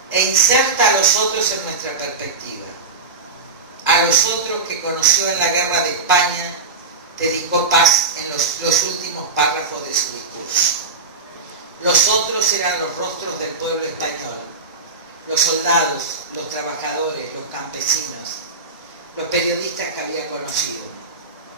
E inserta a los otros en nuestra perspectiva. A los otros que conoció en la guerra de España, dedicó paz en los últimos párrafos de su discurso. Los otros eran los rostros del pueblo español, los soldados, los trabajadores, los campesinos, los periodistas que había conocido.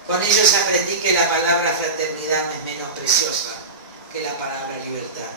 Con ellos aprendí que la palabra fraternidad no es menos preciosa que la palabra libertad.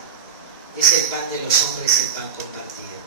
Es el pan de los hombres, el pan compartido.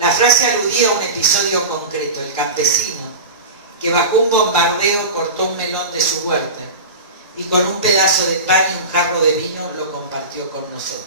La frase aludía a un episodio concreto, el campesino, que bajo un bombardeo cortó un melón de su huerta y con un pedazo de pan y un jarro de vino lo compartió con nosotros.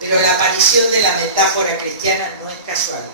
Pero la aparición de la metáfora cristiana no es casual.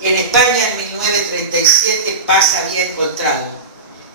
En España en 1937 paz había encontrado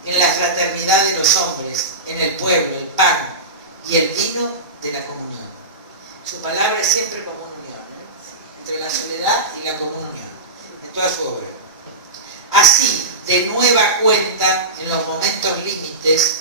en la fraternidad de los hombres, en el pueblo, el pan y el vino de la comunión. Su palabra es siempre como una unión, entre la soledad y la comunión, en toda su obra. Así, de nueva cuenta, en los momentos límites,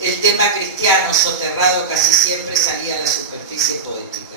el tema cristiano soterrado casi siempre salía a la superficie poética,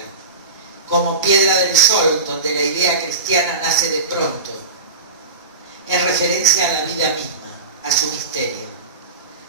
como piedra del sol, donde la idea cristiana nace de pronto, en referencia a la vida misma, a su misterio,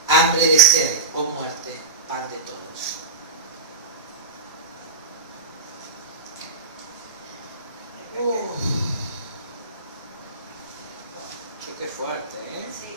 hambre de sed o muerte, pan de todos. Qué fuerte, ¿eh? Sí.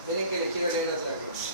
Esperen que les quiero leer otra cosa.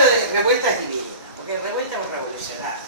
Lo de revuelta es divina, porque revuelta es un revolucionario.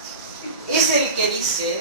Es el que dice,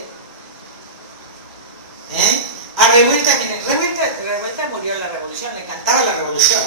a revuelta, miren, revuelta murió en la revolución, le encantaba la revolución.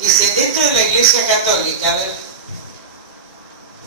Dice, dentro de la Iglesia Católica, a ver,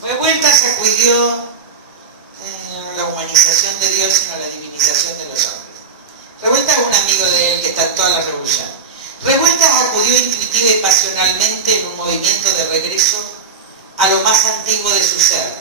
revuelta sacudió la humanización de Dios, sino la divinización de los hombres. Revuelta es un amigo de él que está en toda la revolución. Revuelta acudió intuitiva y pasionalmente en un movimiento de regreso a lo más antiguo de su ser,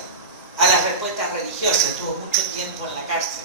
a las respuestas religiosas. Estuvo mucho tiempo en la cárcel,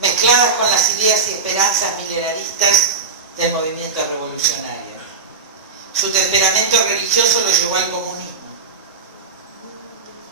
mezcladas con las ideas y esperanzas milenaristas del movimiento revolucionario. Su temperamento religioso lo llevó al comunismo.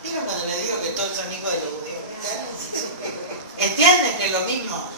¿Vieron cuando le digo que todos son hijos de los judíos? ¿Entienden que es lo mismo?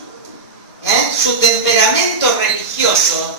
Su temperamento religioso,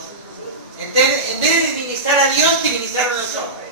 en vez de divinizar a Dios, divinizaron a los hombres.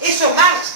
Eso es Marx.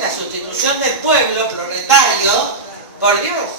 La sustitución del pueblo proletario por Dios.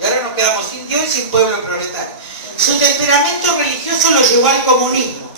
Y ahora nos quedamos sin Dios y sin pueblo proletario. Su temperamento religioso lo llevó al comunismo,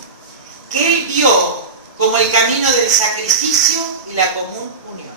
que él vio como el camino del sacrificio y la común unión.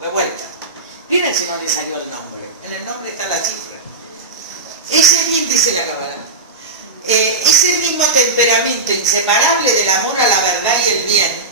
Revuelta. Miren si no le salió el nombre. En el nombre está la cifra. Ese mismo, dice la Cábala, ese mismo temperamento inseparable del amor a la verdad y el bien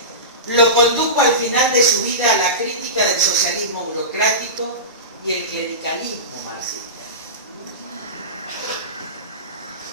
lo condujo al final de su vida a la crítica del socialismo burocrático y el clericalismo marxista.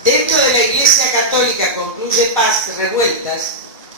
Dentro de la Iglesia Católica, concluye Paz, Revueltas,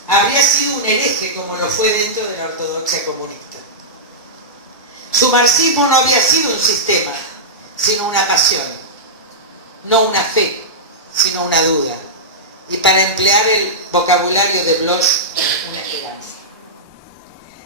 habría sido un hereje como lo fue dentro de la ortodoxia comunista. Su marxismo no había sido un sistema, sino una pasión. No una fe, sino una duda. Y para emplear el vocabulario de Bloch, una esperanza.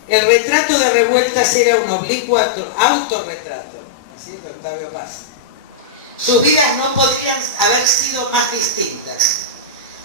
El retrato de Revueltas era un oblicuo autorretrato, así de Octavio Paz. Sus vidas no podrían haber sido más distintas,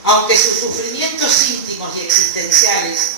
aunque sus sufrimientos íntimos y existenciales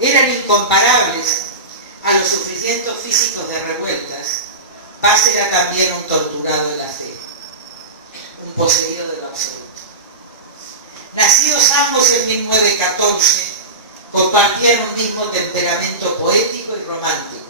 eran incomparables a los sufrimientos físicos de Revueltas. Paz era también un torturado de la fe, un poseído de lo absoluto. Nacidos ambos en 1914, compartían un mismo temperamento poético y romántico.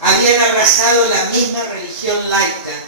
Habían abrazado la misma religión laica,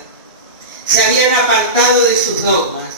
se habían apartado de sus dogmas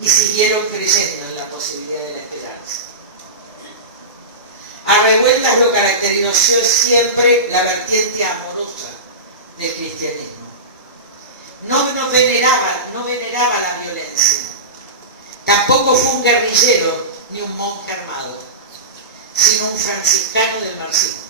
y siguieron creyendo en la posibilidad de la esperanza. A Revueltas lo caracterizó siempre la vertiente amorosa del cristianismo. No veneraba la violencia. Tampoco fue un guerrillero ni un monje armado, sino un franciscano del marxismo.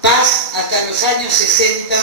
Paz hasta los años 60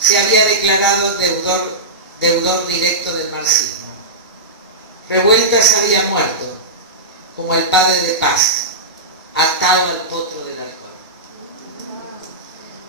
se había declarado deudor directo del marxismo. Revueltas había muerto, como el padre de Paz, atado al potro del alcohol.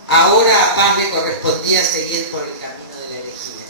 Ahora a Paz le correspondía seguir por el camino de la herejía,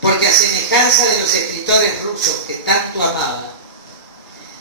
porque a semejanza de los escritores rusos que tanto amaba,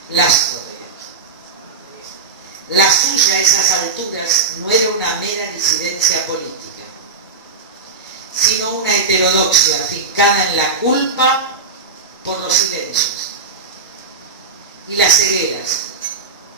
la suya a esas alturas no era una mera disidencia política, sino una heterodoxia fincada en la culpa por los silencios y las cegueras,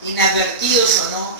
inadvertidos o no,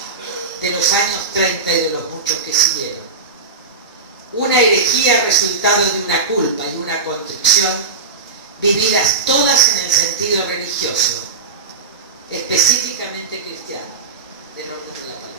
de los años 30 y de los muchos que siguieron. Una herejía resultado de una culpa y una contrición vividas todas en el sentido religioso, específicamente cristiano, del orden de la palabra.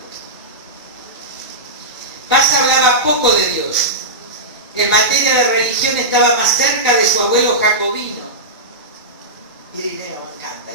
Paz hablaba poco de Dios. En materia de religión estaba más cerca de su abuelo jacobino, Irineo, canta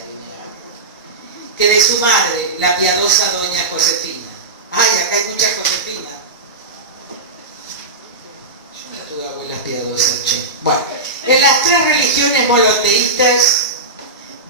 que de su madre, la piadosa doña Josefina. Ay, acá hay muchas Josefinas. Yo no tuve abuelas piadosas, che. Bueno, en las tres religiones monoteístas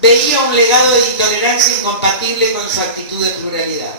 veía un legado de intolerancia incompatible con su actitud de pluralidad.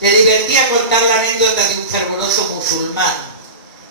Le divertía contar la anécdota de un fervoroso musulmán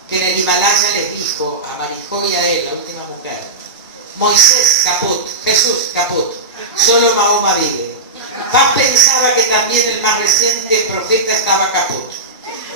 que en el Himalaya les dijo a Marijó y a él, la última mujer: Moisés caput, Jesús caput, solo Mahoma vive. Paz pensaba que también el más reciente profeta estaba caput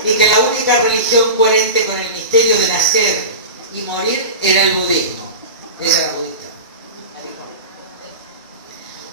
y que la única religión coherente con el misterio de nacer y morir era el budismo. Ella era budista.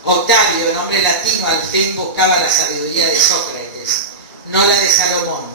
Octavio, nombre latino, al fin buscaba la sabiduría de Sócrates, no la de Salomón.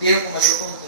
¿Vieron cómo yo cuento?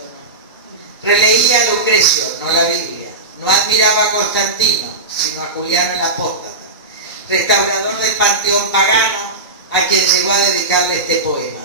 Releía a Lucrecio, no la Biblia. No admiraba a Constantino, sino a Juliano el Apóstata, restaurador del panteón pagano, a quien llegó a dedicarle este poema.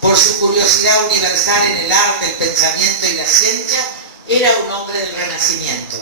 Por su curiosidad universal en el arte, el pensamiento y la ciencia, era un hombre del Renacimiento.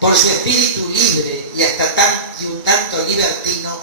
Por su espíritu libre y hasta un tanto libertino,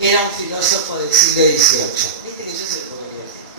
era un filósofo del siglo XVIII. ¿Viste que yo soy un poco libertino?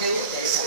Me gusta eso.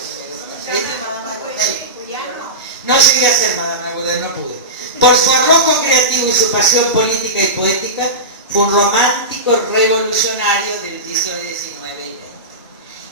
No llegué a ser Madame Goudel, no pude. Por su arrojo creativo y su pasión política y poética, fue un romántico revolucionario del siglo XIX y XX.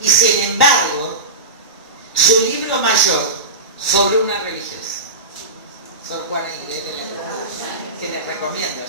Y sin embargo, su libro mayor sobre una religiosa, Sor Juana Inglés de la Cruz, que les recomiendo.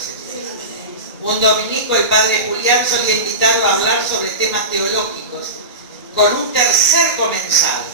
Un dominico, el padre Julián, solía invitarlo a hablar sobre temas teológicos con un tercer comensal,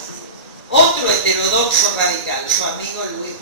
otro heterodoxo radical, su amigo Luis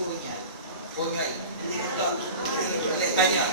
Buñuel, el español.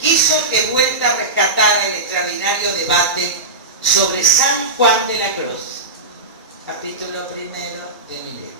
Quiso que vuelta a rescatar el extraordinario debate sobre San Juan de la Cruz, capítulo 1 de Mileto.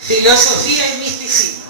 Filosofía y misticismo,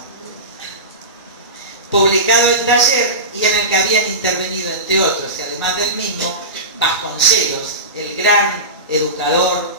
publicado en Taller y en el que habían intervenido, entre otros, y además del mismo, Vasconcelos, el gran educador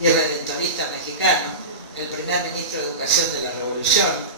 y redentorista mexicano, el primer ministro de Educación de la Revolución,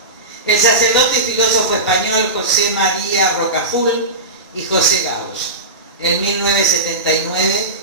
el sacerdote y filósofo español José María Rocafull y José Gauss. En 1979,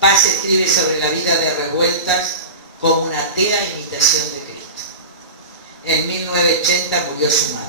Paz escribe sobre la vida de Revueltas como una atea imitación de Cristo. En 1980 murió su madre.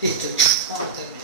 Listo, vamos a terminar.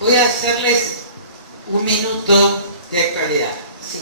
Voy a hacerles un minuto de actualidad. Sí.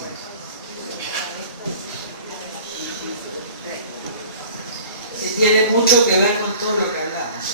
Que tiene mucho que ver con todo lo que hablamos.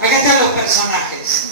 Acá están los personajes.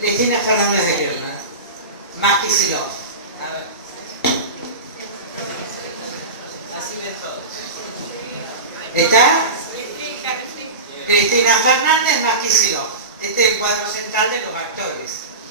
Cristina Fernández de Kirchner, Maki Silov. Así ven todos. ¿Está? Cristina Fernández, Maki Silov. Este es el cuadro central de los actores.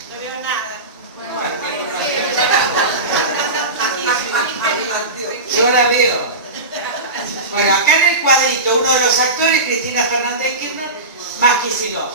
No veo nada. Yo la veo. Bueno, acá en el cuadrito, uno de los actores, Cristina Fernández de Kirchner, Maki Silov.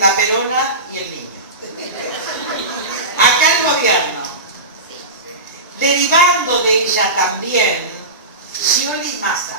La pelona y el niño. Acá el gobierno. Le derivando de ella también Scioli y Massa,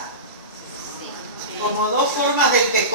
como dos formas del PJ,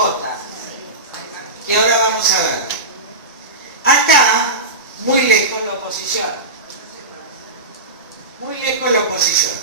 que ahora vamos a ver. Acá, muy lejos la oposición. Muy lejos la oposición.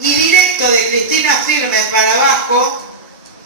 Y directo de Cristina Firme para abajo,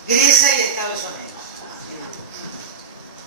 Grecia y Estados Unidos.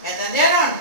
¿Me entendieron?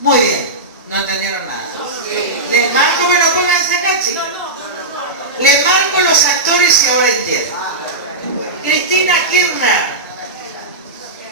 Muy bien, no entendieron nada. Les marco que no pónganse acá, chicos. Les marco los actores y ahora entienden. Cristina Kirchner,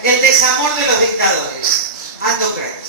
el desamor de los dictadores. Ando Grant.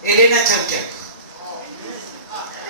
Elena Ceausescu,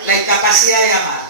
la incapacidad de amar.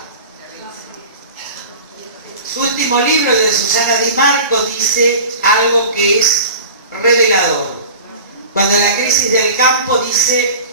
Su último libro de Susana Di Marco dice algo que es revelador. Cuando la crisis del campo dice,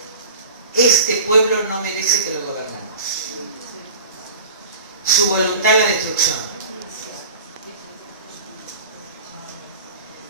este pueblo no merece que lo gobernemos. Su voluntad a la destrucción.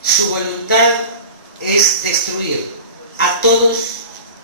Su voluntad es destruir a todos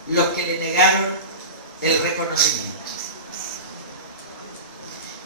los que le negaron el reconocimiento.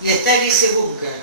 Y está en ese búnker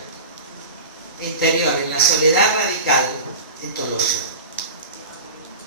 interior, en la soledad radical, en Tolosa.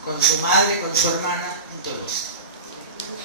Con su madre, con su hermana, en Tolosa.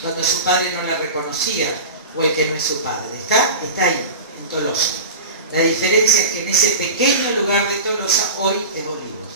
Cuando su padre no la reconocía, o el que no es su padre. Está ahí, en Tolosa. La diferencia es que en ese pequeño lugar de Tolosa hoy es Olivos.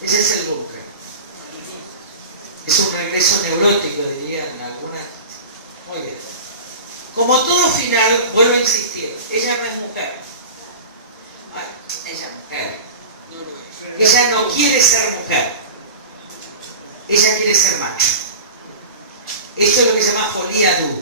Ese es el búnker. Es un regreso neurótico, dirían algunas. Muy bien. Como todo final, vuelvo a insistir, ella no es mujer. Bueno, ella es mujer. Ella no quiere ser mujer. Ella quiere ser macho. Esto es lo que se llama folia du,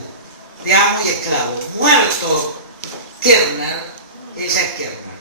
de amo y esclavo. Muerto Kirchner, ella es Kirchner.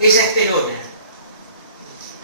Ella es Perona.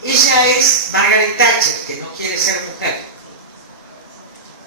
Ella es Margaret Thatcher, que no quiere ser mujer.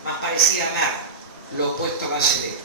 Más parecida a Merkel, lo opuesto a Bachelet.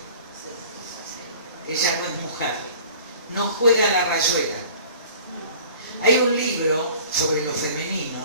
Ella no es mujer. No juega a la rayuela. Hay un libro sobre lo femenino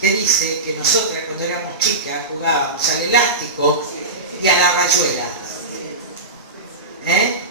que dice que nosotras cuando éramos chicas jugábamos al elástico y a la rayuela.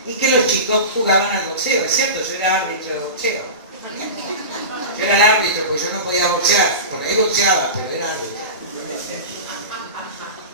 Y que los chicos jugaban al boxeo, ¿es cierto? Yo era árbitro de boxeo. Yo era el árbitro porque yo no podía boxear, porque ahí boxeaba, pero era árbitro.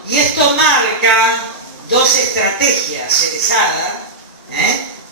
Y esto marca dos estrategias cerezadas,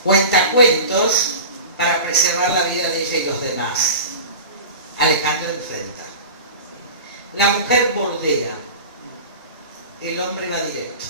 cuentacuentos, para preservar la vida de ella y los demás. Alejandro enfrenta. La mujer bordea, el hombre va directo.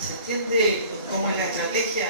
¿Se entiende cómo es la estrategia?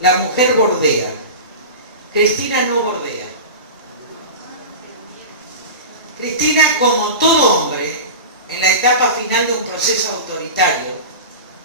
La mujer bordea. Cristina no bordea. Cristina, como todo hombre, en la etapa final de un proceso autoritario,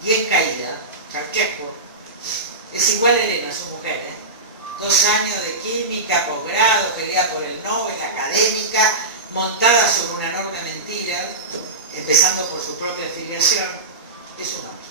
y es caída, Ceausescu, es igual a Elena, su mujer, 2 años de química, posgrado, pelea por el Nobel, académica, montada sobre una enorme mentira, empezando por su propia afiliación, es un hombre.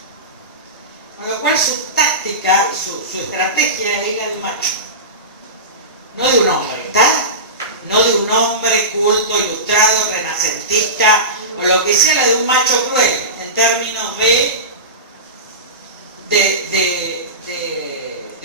Con lo cual su táctica, su estrategia es la de un macho, no de un hombre, ¿está? No de un hombre culto, ilustrado, renacentista, o lo que sea, la de un macho cruel, en términos de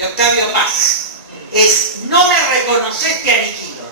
Octavio Paz. Es, no me reconoces, te aniquilo.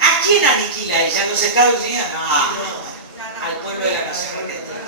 ¿A quién aniquila ella? ¿A los Estados Unidos? No, al pueblo de la nación argentina.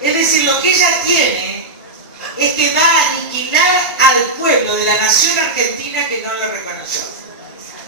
Es decir, lo que ella tiene es que va a aniquilar al pueblo de la nación argentina que no lo reconoció.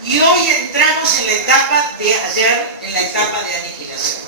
Y hoy entramos en la etapa de ayer, en la etapa de aniquilación.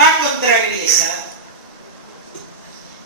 Va contra Grecia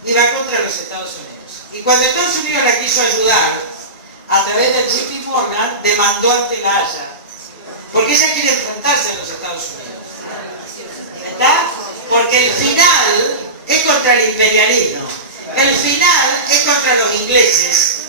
y va contra los Estados Unidos. Y cuando Estados Unidos la quiso ayudar, a través de JP Morgan, demandó ante la Haya. Porque ella quiere enfrentarse a los Estados Unidos. ¿Verdad? Porque el final es contra el imperialismo. El final es contra los ingleses.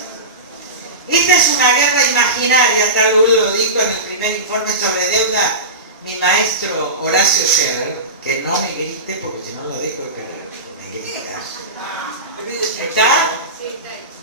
Esta es una guerra imaginaria, tal vez lo dijo en el primer informe sobre deuda mi maestro Horacio Scherer, que no me grite porque si no lo dejo que me grita. ¿Está?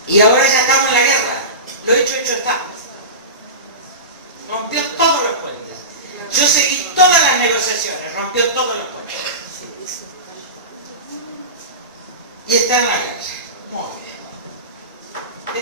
Y ahora ya estamos en la guerra. Lo hecho está. Rompió todos los puentes. Yo seguí todas las negociaciones, rompió todos los puentes. está en la guerra. Muy bien.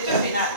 Esto es final.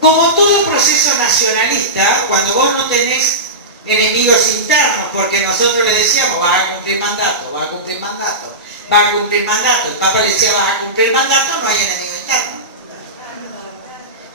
Como todo proceso nacionalista, cuando vos no tenés enemigos internos, porque nosotros le decíamos, vas a cumplir mandato, vas a cumplir mandato, vas a cumplir mandato, el Papa le decía, vas a cumplir mandato, no hay enemigo interno.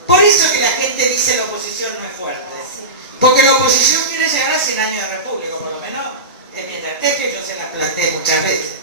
Por eso que la gente dice la oposición no es fuerte. Porque la oposición quiere llegar a 100 años de república, por lo menos en mi estrategia, yo se la planteé muchas veces.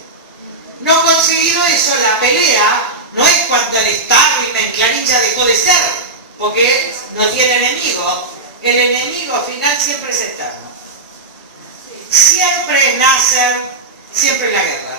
No he conseguido eso, la pelea no es cuando el establishment Clarín ya dejó de ser, porque no tiene enemigo. El enemigo final siempre es externo. Siempre es Nasser, siempre es la guerra.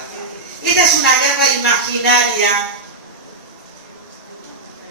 Esta es una guerra imaginaria,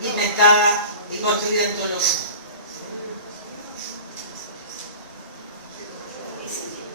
inventada y construida en Tolosa.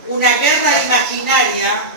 Una guerra imaginaria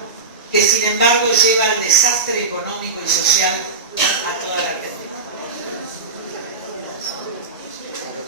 que sin embargo lleva al desastre económico y social a toda la Argentina.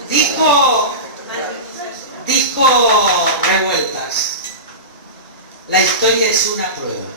Dijo Revueltas, la historia es una prueba.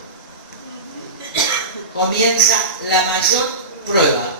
Comienza la mayor prueba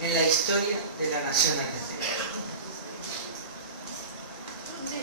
en la historia de la nación argentina.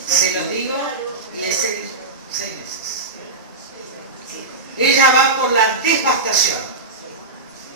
Se lo digo y es 6 meses. Ella va por la devastación.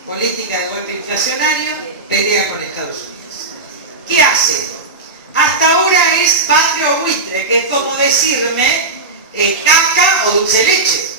Política de golpe inflacionario, pelea con Estados Unidos. ¿Qué hace? Hasta ahora es patria o buitre, que es como decirme caca o dulce de leche.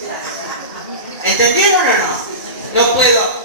¿Entendieron o no? No puedo.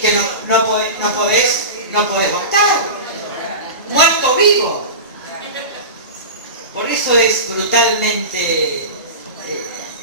Que no podés votar. Muerto vivo. Por eso es brutalmente,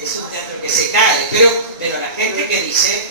es un teatro que se cae, pero la gente que dice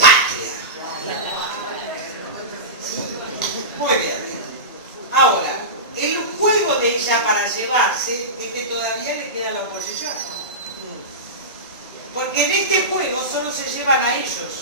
patria. Muy bien. Ahora, el juego de ella para llevarse es que todavía le queda la oposición. Porque en este juego solo se llevan a ellos.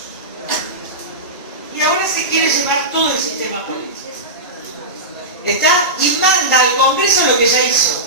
Y ahora se quiere llevar todo el sistema político. ¿Está? Y manda al Congreso lo que ya hizo.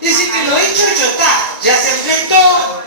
Es decir, que lo hecho está. Ya se enfrentó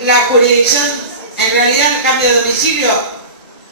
la jurisdicción. En realidad el cambio de domicilio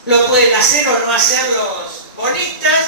lo pueden hacer o no hacer los bonistas.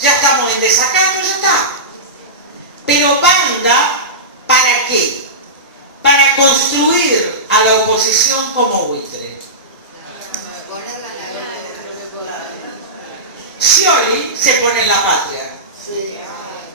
Ya estamos en desacato, ya está. Pero manda, ¿para qué? Para construir a la oposición como buitre. Scioli se pone en la patria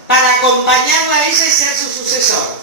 para acompañarla a ella y ser su sucesor.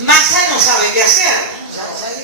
Massa no sabe qué hacer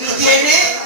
y tiene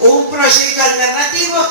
un proyecto alternativo,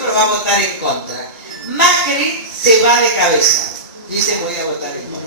pero va a votar en contra. Macri se va de cabeza, dice voy a votar en contra.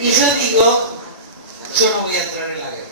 Y yo digo, yo no voy a entrar en la guerra.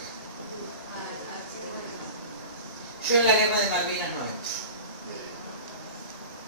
Yo en la guerra de Malvinas no entro.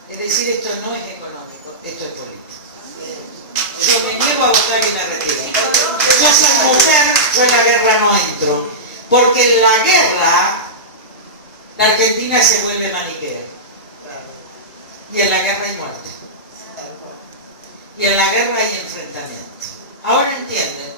Es decir, esto no es económico, esto es político. Yo me niego a votar y me retiro. Yo soy mujer, yo en la guerra no entro. Porque en la guerra, la Argentina se vuelve maniquea. Y en la guerra hay muerte. Y en la guerra hay enfrentamiento. Ahora entienden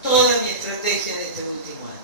toda mi estrategia de este último año.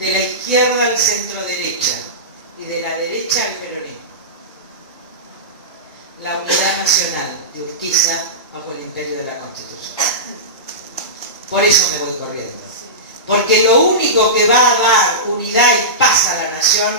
De la izquierda al centro derecha y de la derecha al peronismo. La unidad nacional de Urquiza bajo el imperio de la Constitución. Por eso me voy corriendo. Porque lo único que va a dar unidad y paz a la nación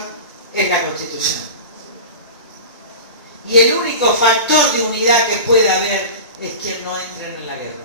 es la Constitución. Y el único factor de unidad que puede haber es quien no entren en la guerra.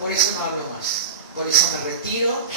Por eso no hablo más. Por eso me retiro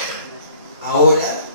ahora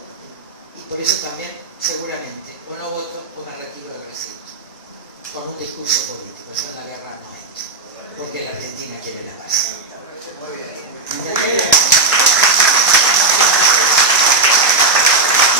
y por eso también seguramente o no voto o me retiro del recinto con un discurso político. Yo en la guerra no entro porque la Argentina quiere la paz.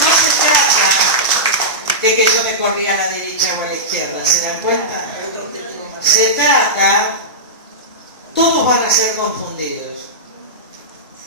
No se trata de que yo me corría a la derecha o a la izquierda, ¿se dan cuenta? Se trata, todos van a ser confundidos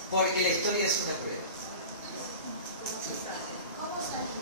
porque la historia es una prueba.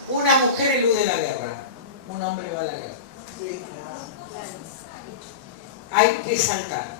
Una mujer elude la guerra, un hombre va a la guerra. Hay que saltar.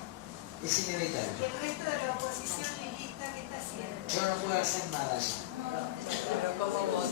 Es inevitable. ¿Y el resto de la oposición liguista qué está haciendo? Yo no puedo hacer nada ya. Pero ¿cómo vos?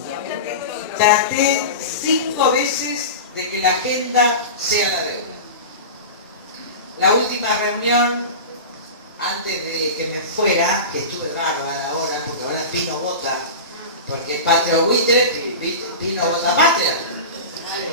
Traté 5 veces de que la agenda sea la deuda. La última reunión, antes de que me fuera, que estuve bárbara ahora, porque ahora Pino vota, porque Patria Buitre, Pino vota Patria.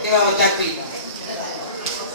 ¿Qué va a votar Pino?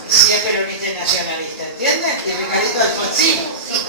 Si es peronista y nacionalista, ¿entienden? Que Ricardito Alfonsín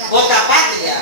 vota Patria,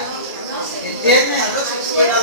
¿entienden? Estuvo en la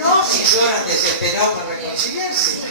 No, si yo era desesperado por reconciliarse.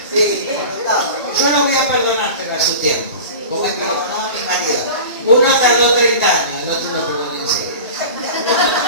Yo no voy a perdonar, pero a su tiempo. Como he perdonado a mi marido. Uno tardó 30 años, el otro lo perdonó enseguida.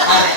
A ver,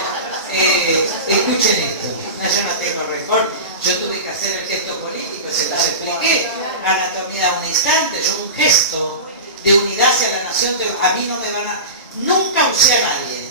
escuchen esto. No, yo no tengo rencor. Yo tuve que hacer el gesto político, se los expliqué. Anatomía de un instante, yo un gesto de unidad hacia la nación, a mí no me van a... Nunca usé a nadie.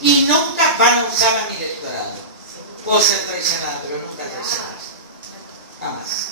Y nunca van a usar a mi electorado. Puedo ser traicionado, pero nunca traicionado. Jamás.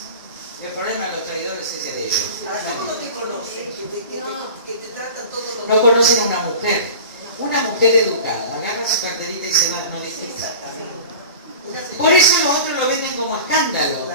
El problema de los traidores es de ellos. ¿Cómo te conocen? Que te tratan todos los... No conocen a una mujer. Una mujer educada. Agarra su carterita y se va, no dice exactamente. Por eso los otros lo venden como escándalo.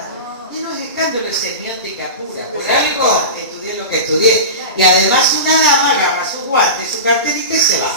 Y no es escándalo, es semiótica pura. Por algo estudié lo que estudié. Y además una dama agarra su guante, su carterita y se va.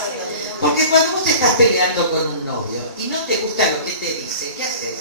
Porque cuando vos te estás peleando con un novio y no te gusta lo que te dice, ¿qué haces?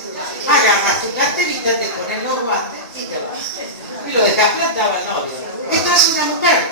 Agarras tu carterita, te pones los guantes y te vas. Y lo dejas plantado al novio. Esto es una mujer.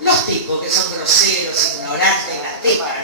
Los tipos que son groseros, ignorantes, las tipas,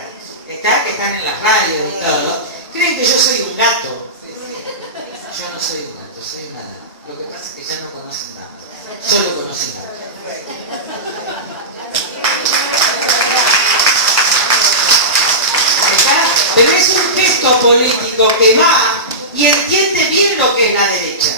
que están en las radios y todo, creen que yo soy un gato. Yo no soy un gato, soy una dama. Lo que pasa es que ya no conocen nada. Solo conocen nada. Pero es un gesto político que va y entiende bien lo que es la derecha.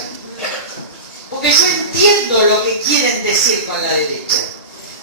Porque yo entiendo lo que quieren decir con la derecha.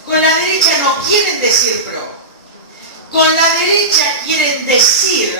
Con la derecha no quieren decir pro. Con la derecha quieren decir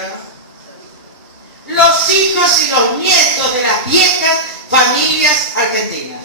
los hijos y los nietos de las viejas familias argentinas.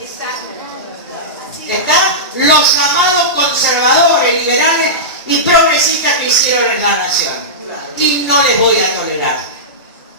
¿Está? Los llamados conservadores, liberales y progresistas que hicieron en la nación. Y no les voy a tolerar.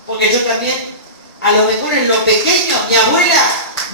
Porque yo también, a lo mejor en lo pequeño,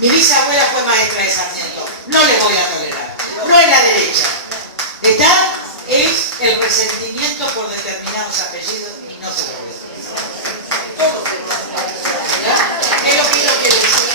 mi bisabuela fue maestra de Sarmiento. No les voy a tolerar. No es la derecha. ¿Está? Es el resentimiento por determinados apellidos y no se lo voy a tolerar. Es lo que yo quiero decir.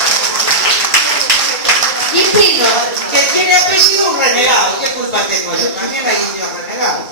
Y Pino, que tiene apellido un renegado. ¿Qué culpa tengo yo? También hay indios renegados.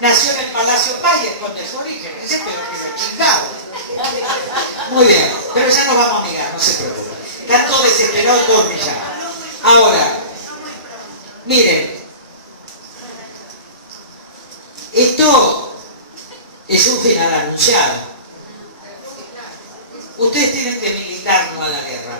Nació en el Palacio Payet, donde es su origen. Ese es peor que en Chicago. Muy bien, pero ya nos vamos a mirar, no se preocupen. Están todos desesperados, todos brillados. Ahora, miren, esto es un final anunciado. Ustedes tienen que militar no a la guerra.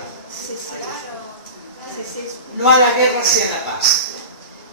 No a la guerra, sí a la paz.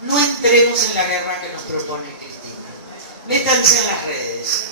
No entremos en la guerra que nos propone Cristina. Métanse en las redes.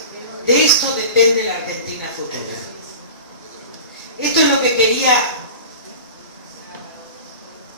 De esto depende la Argentina futura. Esto es lo que quería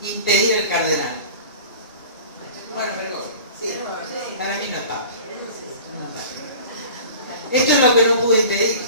impedir el cardenal. Bueno, perdón. Sí, para mí no es papa. Esto es lo que no pude impedir.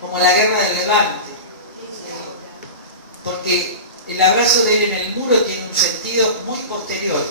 Como la guerra del Levante. Porque el abrazo de él en el muro tiene un sentido muy posterior.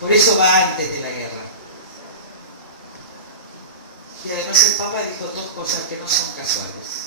Por eso va antes de la guerra. Y además el Papa dijo dos cosas que no son casuales.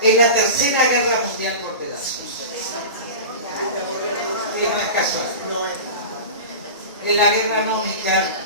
Es la tercera guerra mundial por pedazos. Que no es casual. Es la guerra anómica.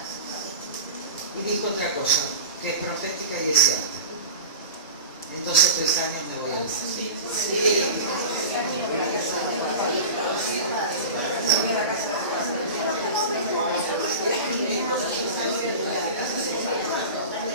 Y dijo otra cosa, que es profética y es cierta. Entonces 3 años me voy a decir.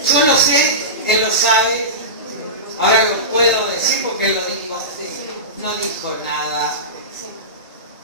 Yo lo sé, él lo sabe, ahora lo puedo decir porque él lo dijo, no dijo nada,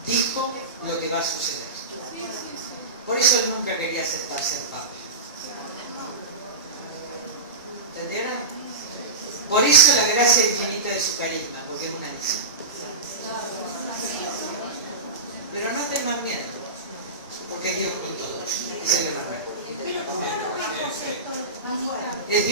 dijo lo que va a suceder. Por eso él nunca quería aceptarse el Papa. ¿Entendieron? Por eso la gracia infinita de su carisma, porque es una misión.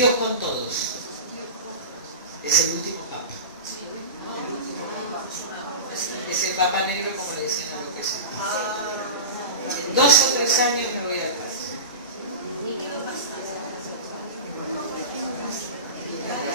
Dios con todos. Es el último papa. Es el papa negro, como le decían a lo que sea. En 2 o 3 años me voy a paz.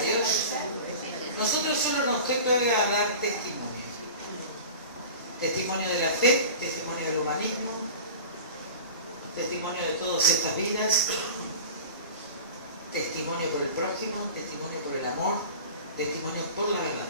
Dios. Nosotros solo nos toca dar testimonio. Testimonio de la fe, testimonio del humanismo, testimonio de todas estas vidas, testimonio por el prójimo, testimonio por el amor, testimonio por la verdad.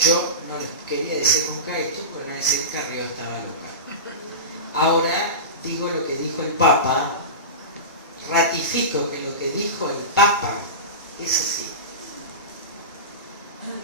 Yo no les quería decir nunca esto porque no decir que Carrió estaba loca. Ahora digo lo que dijo el Papa, ratifico que lo que dijo el Papa es así.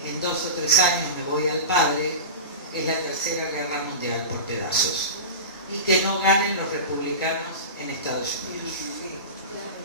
En 2 o 3 años me voy al Padre, es la tercera guerra mundial por pedazos. Y que no ganen los republicanos en Estados Unidos.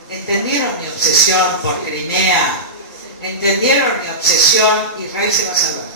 ¿Entendieron mi obsesión por Crimea? ¿Entendieron mi obsesión? Israel se va a salvar.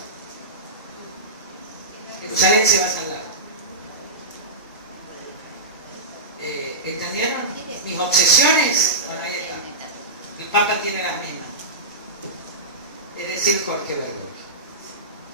Jerusalén se va a salvar. ¿Entendieron? Mis obsesiones, bueno, ahí está. El Papa tiene las mismas. Es decir, Jorge Bergoglio.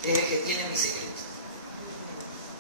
Es el que tiene mi secreto.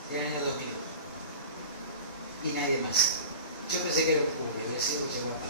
Del año 2001. Y nadie más. Yo pensé que era un pobre, había sido que llegó a Papa.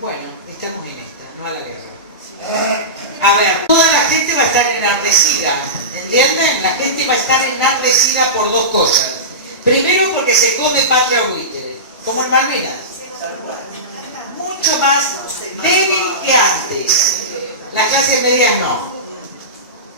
Bueno, estamos en esta, no a la guerra. A ver, toda la gente va a estar enardecida, ¿entienden? La gente va a estar enardecida por 2 cosas. Primero porque se come patria buitre, como en Malvinas. Mucho más débil que antes. Las clases medias no.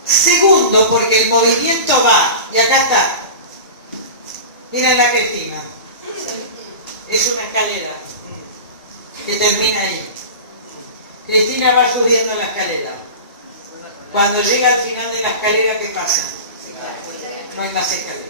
Segundo, porque el movimiento va, y acá está. Miren la Cristina. Es una escalera que termina ahí. Cristina va subiendo la escalera. Cuando llega al final de la escalera, ¿qué pasa? No hay más escalera.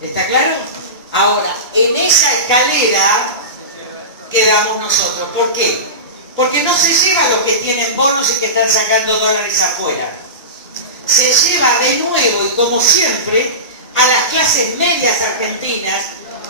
¿Está claro? Ahora, en esa escalera quedamos nosotros. ¿Por qué? Porque no se lleva a los que tienen bonos y que están sacando dólares afuera. Se lleva de nuevo y como siempre a las clases medias argentinas,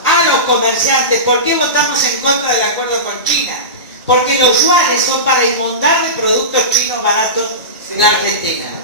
a los comerciantes. ¿Por qué votamos en contra del acuerdo con China? Porque los yuanes son para inundar de productos chinos baratos en Argentina.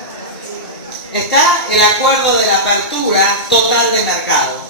Está el acuerdo de la apertura total de mercado.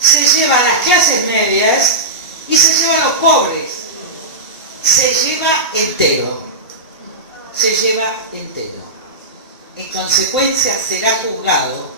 Se lleva a las clases medias y se lleva a los pobres. Se lleva entero. Se lleva entero. En consecuencia será juzgado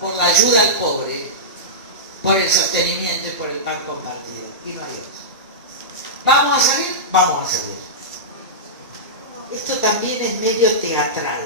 por la ayuda al pobre, por el sostenimiento y por el pan compartido. Y no hay otro. ¿Vamos a salir? Vamos a salir. Esto también es medio teatral.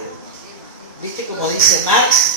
¿Viste como dice Marx?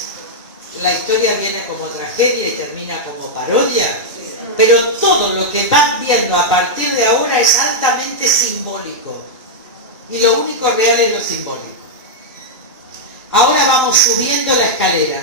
La historia viene como tragedia y termina como parodia. Pero todo lo que van viendo a partir de ahora es altamente simbólico. Y lo único real es lo simbólico. Ahora vamos subiendo la escalera.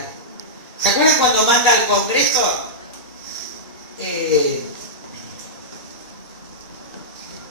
¿Se acuerdan cuando manda al Congreso?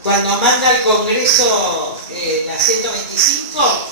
Cuando manda al Congreso la 125,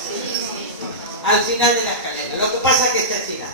al final de la escalera. Lo que pasa es que está al final.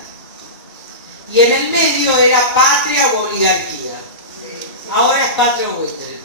Y en el medio era patria o oligarquía. Ahora es patria o buitre.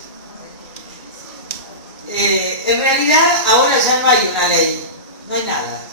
En realidad ahora ya no hay una ley, no hay nada.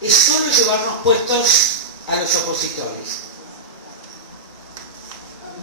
Es solo llevarnos puestos a los opositores.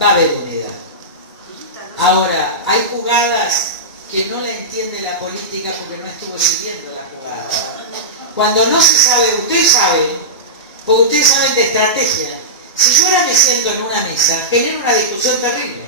Va a haber unidad. Ahora, hay jugadas que no la entiende la política porque no estuvo siguiendo la jugada. Cuando no se sabe, ustedes saben, porque ustedes saben de estrategia. Si yo ahora me siento en una mesa, genera una discusión terrible.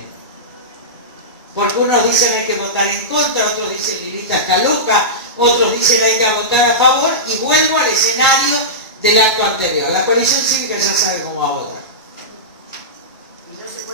Porque unos dicen hay que votar en contra, otros dicen Lilita está loca, otros dicen hay que votar a favor, y vuelvo al escenario del acto anterior. La coalición cívica ya sabe cómo va a votar.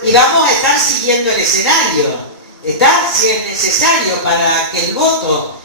Y vamos a estar siguiendo el escenario. Está, si es necesario para que el voto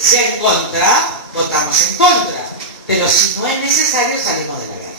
sea en contra, votamos en contra. Pero si no es necesario, salimos de la guerra.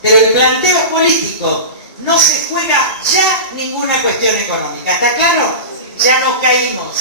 Pero el planteo político no se juega ya ninguna cuestión económica. ¿Está claro? Ya nos caímos.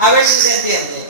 A ver si se entiende.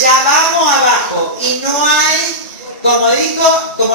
Ya vamos abajo y no hay Como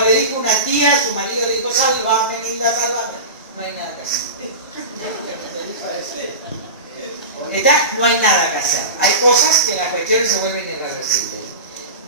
le dijo una tía, su marido le dijo, sálvame, linda, sálvame. No hay nada que hacer. No hay nada que hacer. Hay cosas que las cuestiones se vuelven irreversibles.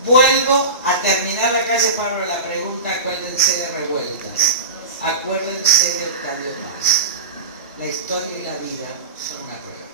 Vuelvo a terminar la clase, Pablo, la pregunta, acuérdense de revueltas. Acuérdense de Octavio Paz. La historia y la vida son una prueba.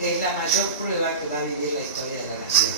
Es la mayor prueba que va a vivir la historia de la nación.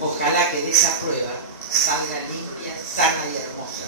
Ojalá que de esa prueba salga limpia, sana y hermosa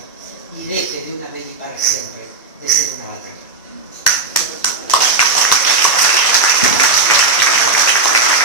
y deje de una vez y para siempre de ser una batalla.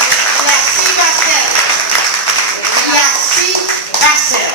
Y así va a ser. Y así va a ser.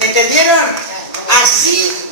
¿Entendieron? Así